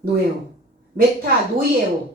노에오, 메타 노이에오.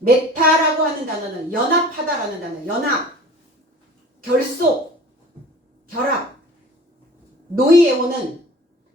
메타라고 하는 단어는 연합하다라는 단어, 연합, 결속, 결합. 노이에오는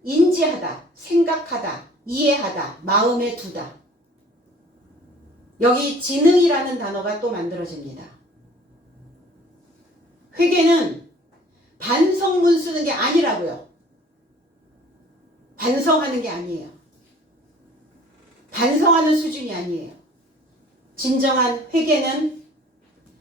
인지하다, 생각하다, 이해하다, 마음에 두다. 여기 지능이라는 단어가 또 만들어집니다. 회개는 반성문 쓰는 게 아니라고요. 반성하는 게 아니에요. 반성하는 수준이 아니에요. 진정한 회개는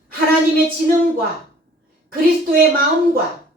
하나님의 지능과 그리스도의 마음과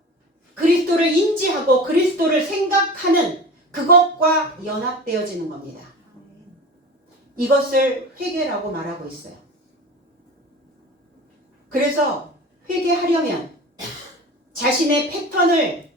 그리스도를 인지하고 그리스도를 생각하는 그것과 연합되어지는 겁니다. 이것을 회개라고 말하고 있어요. 그래서 회개하려면 자신의 패턴을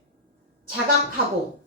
자각하고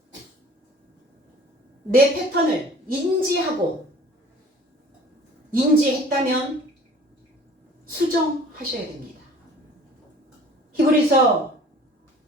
내 패턴을 인지하고 인지했다면 수정하셔야 됩니다. 히브리서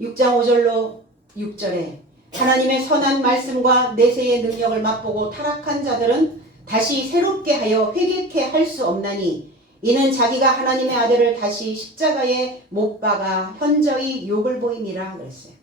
6장 5절로 6절에 하나님의 선한 말씀과 내세의 능력을 맛보고 타락한 자들은 다시 새롭게 하여 회개케 할 수 없나니 이는 자기가 하나님의 아들을 다시 십자가에 못 박아 현저히 욕을 보임이라 그랬어요.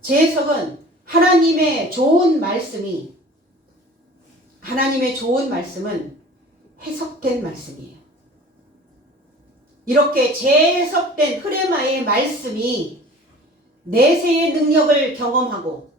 제 해석은 하나님의 좋은 말씀은 해석된 말씀이에요. 이렇게 재해석된 흐레마의 말씀이 내세의 능력을 경험하고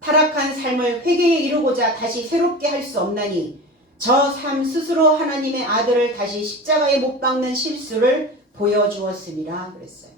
타락한 삶을 회개에 이루고자 다시 새롭게 할 수 없나니 저 삶 스스로 하나님의 아들을 다시 십자가에 못 박는 실수를 보여주었음이라 그랬어요.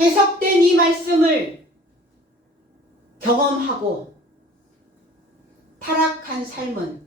해석된 이 말씀을 경험하고 타락한 삶은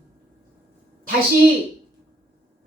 다시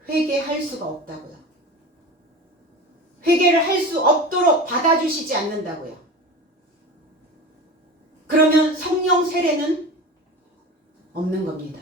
회개할 수가 없다고요. 회개를 할 수 없도록 받아주시지 않는다고요. 그러면 성령 세례는 없는 겁니다.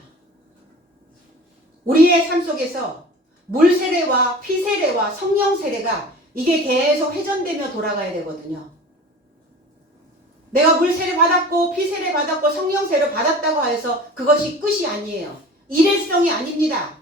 우리의 삶 속에서 물 세례와 피 세례와 성령 세례가 이게 계속 회전되며 돌아가야 되거든요. 내가 물 세례 받았고 피 세례 받았고 성령 세례 받았다고 해서 그것이 끝이 아니에요. 일회성이 아닙니다.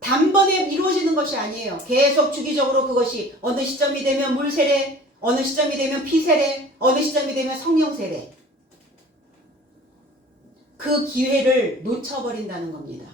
단번에 이루어지는 것이 아니에요. 계속 주기적으로 그것이 어느 시점이 되면 물 세례, 어느 시점이 되면 피 세례, 어느 시점이 되면 성령 세례. 그 기회를 놓쳐버린다는 겁니다.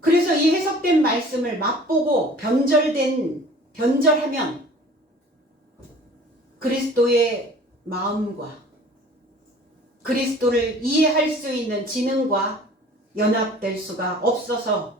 그래서 이 해석된 말씀을 맛보고 변절하면 그리스도의 마음과 그리스도를 이해할 수 있는 지능과 연합될 수가 없어서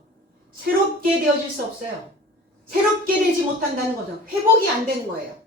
새롭게 되어질 수 없어요. 새롭게 되지 못한다는 거죠. 회복이 안 되는 거예요.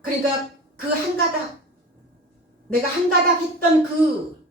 그러니까 그 한 가닥, 내가 한 가닥 했던 그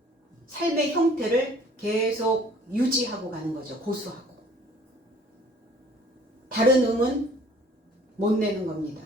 삶의 형태를 계속 유지하고 가는 거죠. 고수하고. 다른 음은 못 내는 겁니다.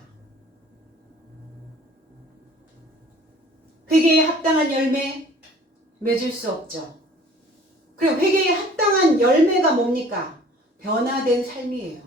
회개에 합당한 열매 맺을 수 없죠. 그럼 회개에 합당한 열매가 뭡니까? 변화된 삶이에요.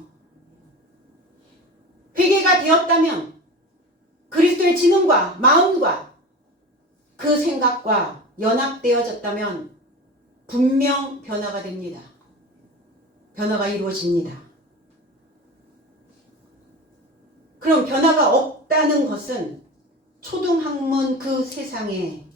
회개가 되었다면 그리스도의 지능과 마음과 그 생각과 연합되어졌다면 분명 변화가 됩니다. 변화가 이루어집니다. 그럼 변화가 없다는 것은 초등학문 그 세상의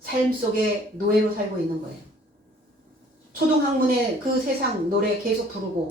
삶 속에 노예로 살고 있는 거예요. 초등학문의 그 세상 노래 계속 부르고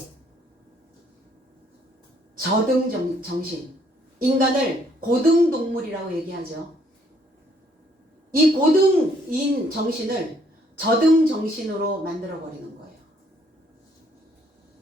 저등정신, 인간을 고등동물이라고 얘기하죠. 이 고등인 정신을 저등정신으로 만들어버리는 거예요.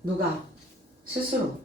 누가? 스스로.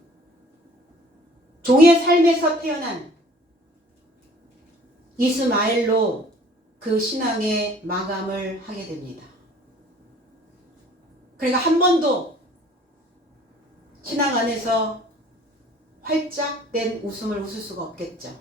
종의 삶에서 태어난 이스마엘로 그 신앙의 마감을 하게 됩니다. 그러니까 한 번도 신앙 안에서 활짝 된 웃음을 웃을 수가 없겠죠.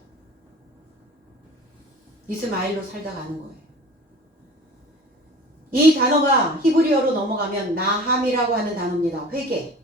이스마엘로 살다 가는 거예요. 이 단어가 히브리어로 넘어가면 나함이라고 하는 단어입니다. 회개.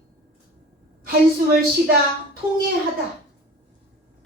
한숨을 쉬다, 통회하다.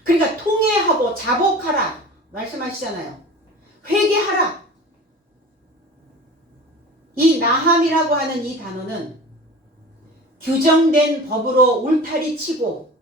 그러니까 통회하고 자복하라 말씀하시잖아요. 회개하라. 이 나함이라고 하는 이 단어는 규정된 법으로 울타리 치고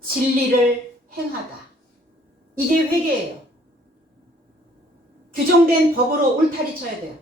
진리를 행하다. 이게 회개예요. 규정된 법으로 울타리 쳐야 돼요.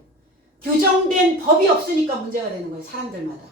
규정된 법이 없으니까 문제가 되는 거예요. 사람들마다.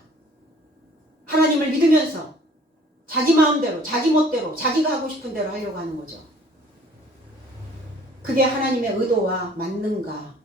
하나님을 믿으면서 자기 마음대로, 자기 멋대로, 자기가 하고 싶은 대로 하려고 하는 거죠. 그게 하나님의 의도와 맞는가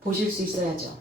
보실 수 있어야죠.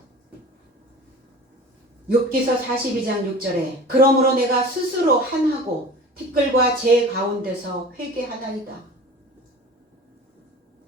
욥기서 42장 6절에 그러므로 내가 스스로 한하고 티끌과 재 가운데서 회개하나이다.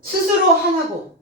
스스로 한하고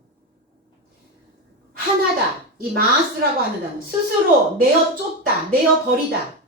한하다. 이 마스라고 하는 단어. 스스로 내어 쫓다. 내어 버리다.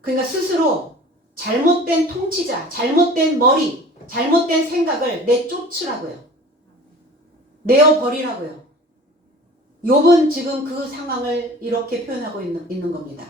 그러니까 스스로 잘못된 통치자, 잘못된 머리, 잘못된 생각을 내쫓으라고요. 내어 버리라고요. 욥은 지금 그 상황을 이렇게 표현하고 있는 겁니다.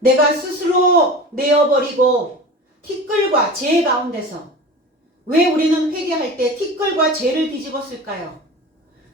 내가 스스로 내어버리고 티끌과 재 가운데서. 왜 우리는 회개할 때 티끌과 재를 뒤집었을까요?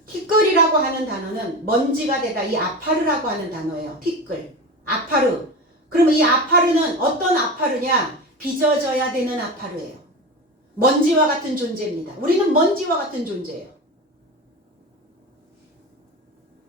티끌이라고 하는 단어는 먼지가 되다. 이 아파르라고 하는 단어예요. 티끌, 아파르. 그러면 이 아파르는 어떤 아파르냐? 빚어져야 되는 아파르예요. 먼지와 같은 존재입니다. 우리는 먼지와 같은 존재예요.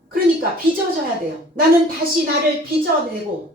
그러니까 빚어져야 돼요. 나는 다시 나를 빚어내고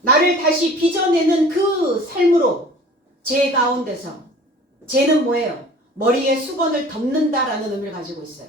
나를 다시 빚어내는 그 삶으로 재 가운데서. 재는 뭐예요? 머리에 수건을 덮는다라는 의미를 가지고 있어요.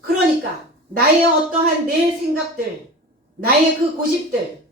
그러니까 나의 어떠한 내 생각들, 나의 그 고집들,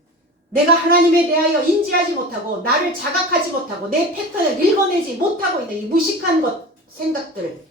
내가 하나님에 대하여 인지하지 못하고 나를 자각하지 못하고 내 패턴을 읽어내지 못하고 있는 이 무식한 생각들,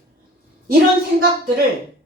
이런 생각들을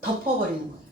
덮어버리는 거예요.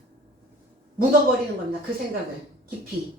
묻어버리는 겁니다. 그 생각을 깊이.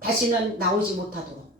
다시는 나오지 못하도록.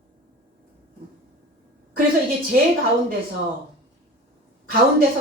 그래서 이게 제 가운데서가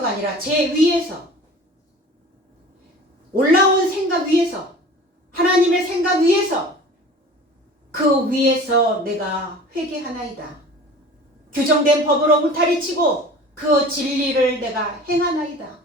아니라 제 위에서, 올라온 생각 위에서, 하나님의 생각 위에서, 그 위에서 내가 회개하나이다. 규정된 법으로 울타리치고 그 진리를 내가 행하나이다.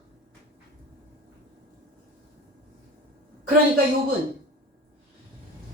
그러니까 욥은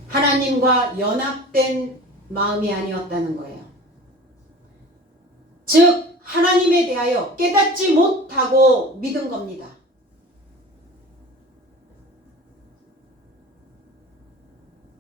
하나님과 연합된 마음이 아니었다는 거예요. 즉 하나님에 대하여 깨닫지 못하고 믿은 겁니다.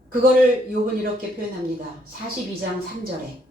그거를 욥은 이렇게 표현합니다. 42장 3절에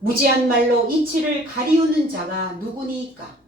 무지한 말로 이치를 가리우는 자가 누구니이까?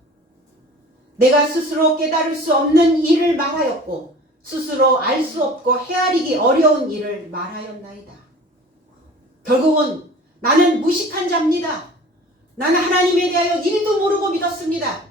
내가 스스로 깨달을 수 없는 일을 말하였고 스스로 알 수 없고 헤아리기 어려운 일을 말하였나이다. 결국은 나는 무식한 자입니다. 나는 하나님에 대하여 일도 모르고 믿었습니다.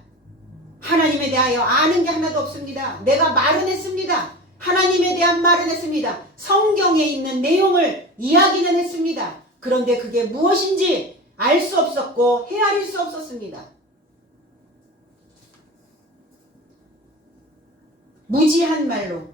하나님에 대하여 아는 게 하나도 없습니다. 내가 말은 했습니다. 하나님에 대한 말은 했습니다. 성경에 있는 내용을 이야기는 했습니다. 그런데 그게 무엇인지 알 수 없었고 헤아릴 수 없었습니다. 무지한 말로,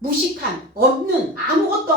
무식한, 없는, 아무것도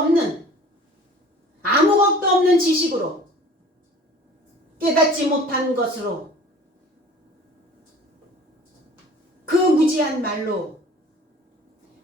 없는 지식으로, 깨닫지 못한 것으로, 그 무지한 말로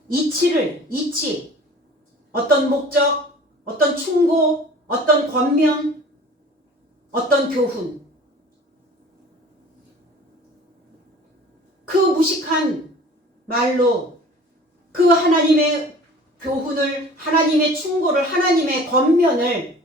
이치, 어떤 목적, 어떤 충고, 어떤 권면, 어떤 교훈, 그 무식한 말로 그 하나님의 교훈을, 하나님의 충고를, 하나님의 권면을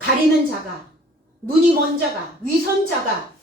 가리는 자가, 눈이 먼 자가, 위선자가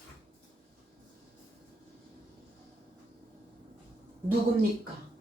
누굽니까?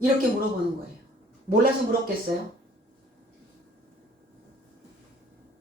이렇게 물어보는 거예요. 몰라서 물었겠어요?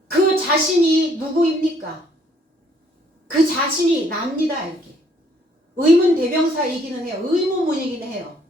그 자신이 누구입니까? 그 자신이 납니다. 이렇게 의문 대명사이기는 해요. 의문문이기는 해요.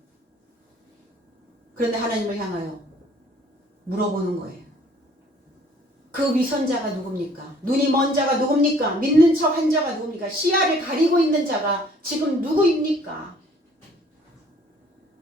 그런데 하나님을 향하여 물어보는 거예요. 그 위선자가 누굽니까? 눈이 먼 자가 누굽니까? 믿는 척 한 자가 누굽니까? 시야를 가리고 있는 자가 지금 누구입니까?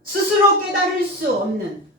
스스로 깨달을 수 없는,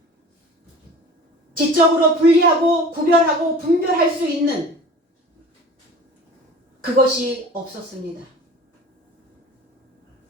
지적으로 분리하고 구별하고 분별할 수 있는 그것이 없었습니다.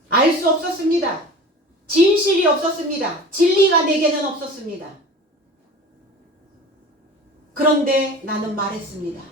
알 수 없었습니다. 진실이 없었습니다. 진리가 내게는 없었습니다. 그런데 나는 말했습니다.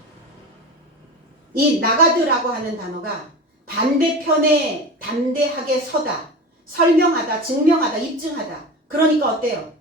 이 나가드라고 하는 단어가 반대편에 담대하게 서다, 설명하다, 증명하다, 입증하다. 그러니까 어때요?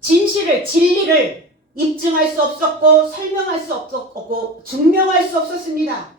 진실을, 진리를 입증할 수 없었고, 설명할 수 없었고, 증명할 수 없었습니다.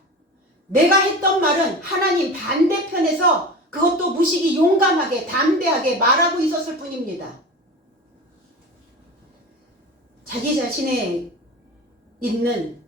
내가 했던 말은 하나님 반대편에서 그것도 무식이 용감하게, 담대하게 말하고 있었을 뿐입니다. 자기 자신에 있는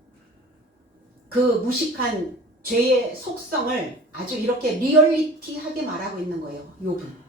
그 무식한 죄의 속성을 아주 이렇게 리얼리티하게 말하고 있는 거예요. 욥은.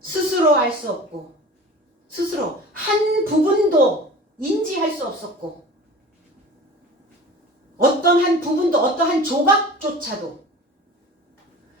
스스로 알 수 없고, 스스로 한 부분도 인지할 수 없었고, 어떤 한 부분도, 어떠한 조각조차도,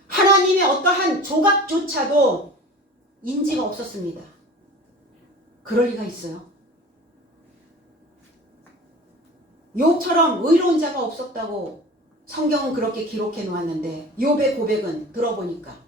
하나님의 어떠한 조각조차도 인지가 없었습니다. 그럴 리가 있어요? 욥처럼 의로운 자가 없었다고 성경은 그렇게 기록해 놓았는데, 욥의 고백은 들어보니까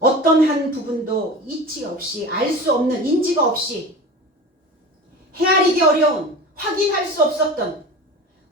어떤 한 부분도 이치 없이, 알 수 없는, 인지가 없이, 헤아리기 어려운, 확인할 수 없었던,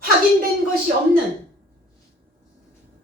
확인된 것이 없는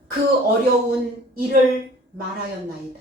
그 어려운 일을 말하였나이다.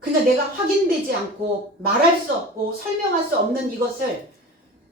그러니까 내가 확인되지 않고 말할 수 없고 설명할 수 없는 이것을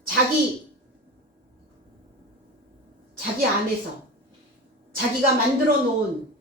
자기 안에서 자기가 만들어 놓은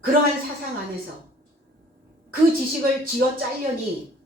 그러한 사상 안에서 그 지식을 쥐어 짜려니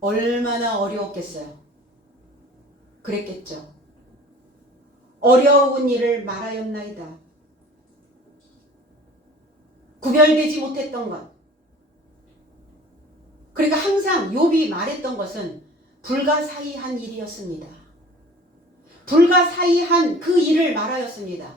얼마나 어려웠겠어요. 그랬겠죠. 어려운 일을 말하였나이다. 구별되지 못했던 것. 그러니까 항상 욥이 말했던 것은 불가사의한 일이었습니다. 불가사의한 그 일을 말하였습니다.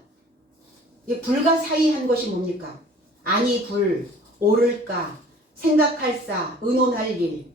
불가사의한 것이 뭡니까? 아니 불, 옳을까, 생각할사, 의논할 일.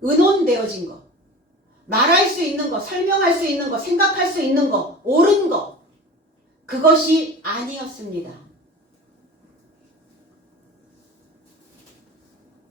의논되어진 것. 말할 수 있는 것, 설명할 수 있는 것, 생각할 수 있는 것, 옳은 것. 그것이 아니었습니다.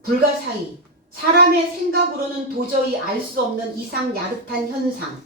불가사의, 사람의 생각으로는 도저히 알 수 없는 이상 야릇한 현상.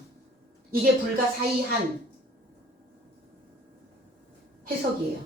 이게 불가사의한 해석이에요.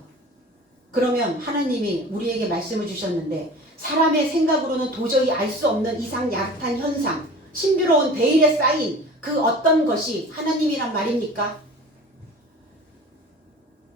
그러면 하나님이 우리에게 말씀을 주셨는데 사람의 생각으로는 도저히 알 수 없는 이상 야릇한 현상, 신비로운 베일에 쌓인 그 어떤 것이 하나님이란 말입니까?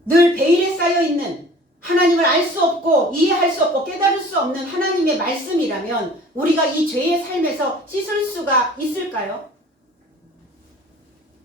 늘 베일에 쌓여있는 하나님을 알 수 없고 이해할 수 없고 깨달을 수 없는 하나님의 말씀이라면 우리가 이 죄의 삶에서 씻을 수가 있을까요?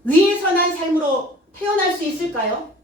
위에서 난 삶으로 태어날 수 있을까요?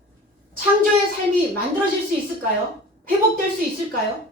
창조의 삶이 만들어질 수 있을까요? 회복될 수 있을까요?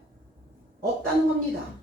없다는 겁니다.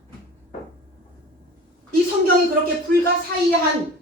이 성경이 그렇게 불가사의한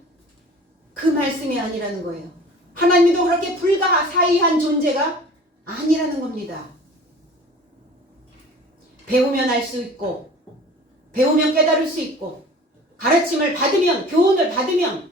그 말씀이 아니라는 거예요. 하나님도 그렇게 불가사의한 존재가 아니라는 겁니다. 배우면 알 수 있고, 배우면 깨달을 수 있고, 가르침을 받으면, 교훈을 받으면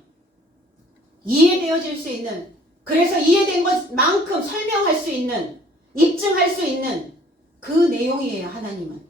이해되어질 수 있는, 그래서 이해된 것만큼 설명할 수 있는, 입증할 수 있는 그 내용이에요, 하나님은.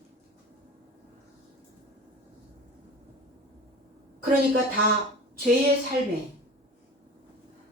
그러니까 다 죄의 삶에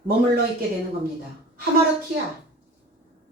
머물러 있게 되는 겁니다. 하마르티아,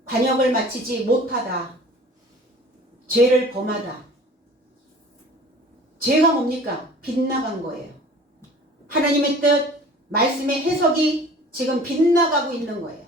관역을 마치지 못하다. 죄를 범하다. 죄가 뭡니까? 빗나간 거예요. 하나님의 뜻, 말씀의 해석이 지금 빗나가고 있는 거예요.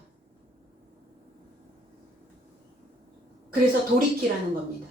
그래서 돌이키라는 겁니다.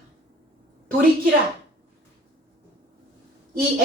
돌이키라. 이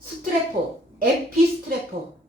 에피스트레포,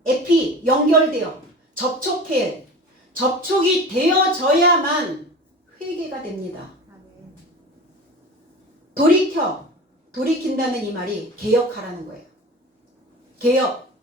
에피 연결되어 접촉이 되어져야만 회개가 됩니다. 돌이킨다는 이 말이 개혁하라는 거예요. 개혁.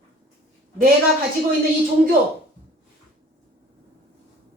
내가 가지고 있는 이 종교,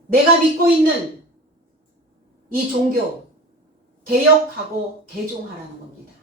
내가 믿고 있는 이 종교, 개혁하고 개종하라는 겁니다.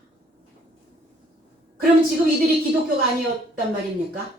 그러면 지금 이들이 기독교가 아니었단 말입니까?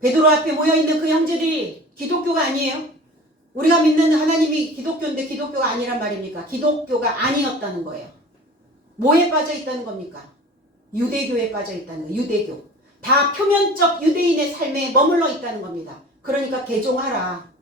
베드로 앞에 모여있는 그 형제들이 기독교가 아니에요? 우리가 믿는 하나님이 기독교인데 기독교가 아니란 말입니까? 기독교가 아니었다는 거예요. 뭐에 빠져 있다는 겁니까? 유대교에 빠져 있다는 거예요. 유대교. 다 표면적 유대인의 삶에 머물러 있다는 겁니다. 그러니까 개종하라.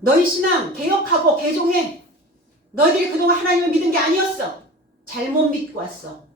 너희 신앙 개혁하고 개종해. 너희들이 그동안 하나님을 믿은 게 아니었어. 잘못 믿고 왔어.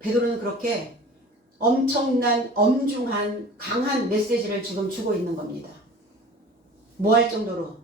베드로는 그렇게 엄청난 엄중한 강한 메시지를 지금 주고 있는 겁니다. 뭐 할 정도로?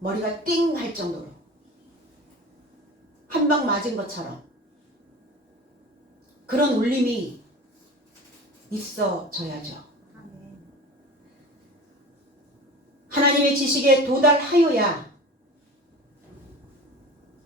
머리가 띵 할 정도로. 한 방 맞은 것처럼. 그런 울림이 있어져야죠. 하나님의 지식에 도달하여야,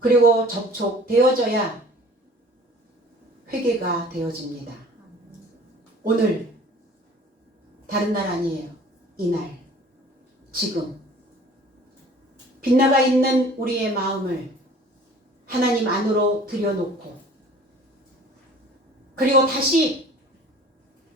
그리고 접촉되어져야 회개가 되어집니다. 오늘 다른 날 아니에요. 이날, 지금 빗나가 있는 우리의 마음을 하나님 안으로 들여놓고, 그리고 다시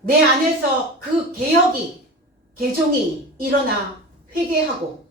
내 안에서 그 개혁이, 개종이 일어나 회개하고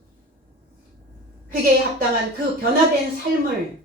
회개에 합당한 그 변화된 삶을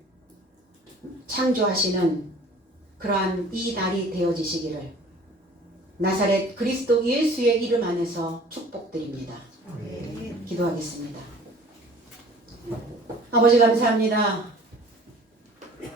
창조하시는 그러한 이 날이 되어지시기를 나사렛 그리스도 예수의 이름 안에서 축복드립니다. 기도하겠습니다. 아버지 감사합니다.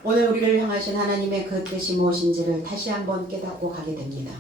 오늘 우리를 향하신 하나님의 그 뜻이 무엇인지를 다시 한번 깨닫고 가게 됩니다.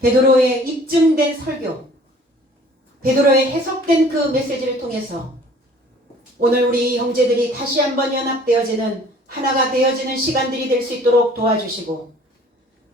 베드로의 입증된 설교, 베드로의 해석된 그 메시지를 통해서 오늘 우리 형제들이 다시 한번 연합되어지는, 하나가 되어지는 시간들이 될 수 있도록 도와주시고,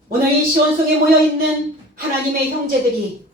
오늘 이 시온성에 모여있는 하나님의 형제들이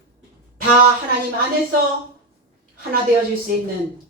다 하나님 안에서 하나 되어질 수 있는,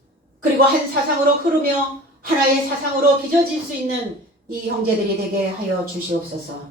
그리고 한 사상으로 흐르며 하나의 사상으로 빚어질 수 있는 이 형제들이 되게 하여 주시옵소서.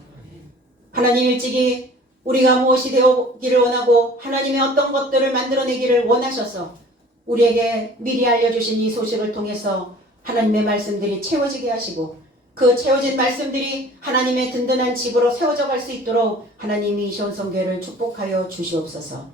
하나님 일찍이 우리가 무엇이 되기를 원하고 하나님의 어떤 것들을 만들어내기를 원하셔서 우리에게 미리 알려주신 이 소식을 통해서 하나님의 말씀들이 채워지게 하시고, 그 채워진 말씀들이 하나님의 든든한 집으로 세워져 갈 수 있도록 하나님이 시온성교회를 축복하여 주시옵소서.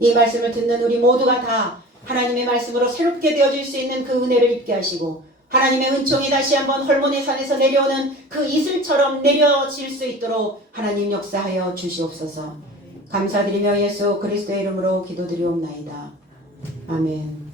이 말씀을 듣는 우리 모두가 다 하나님의 말씀으로 새롭게 되어질 수 있는 그 은혜를 입게 하시고, 하나님의 은총이 다시 한번 헐몬의 산에서 내려오는 그 이슬처럼 내려질 수 있도록 하나님 역사하여 주시옵소서. 감사드리며 예수 그리스도의 이름으로 기도드리옵나이다. 아멘.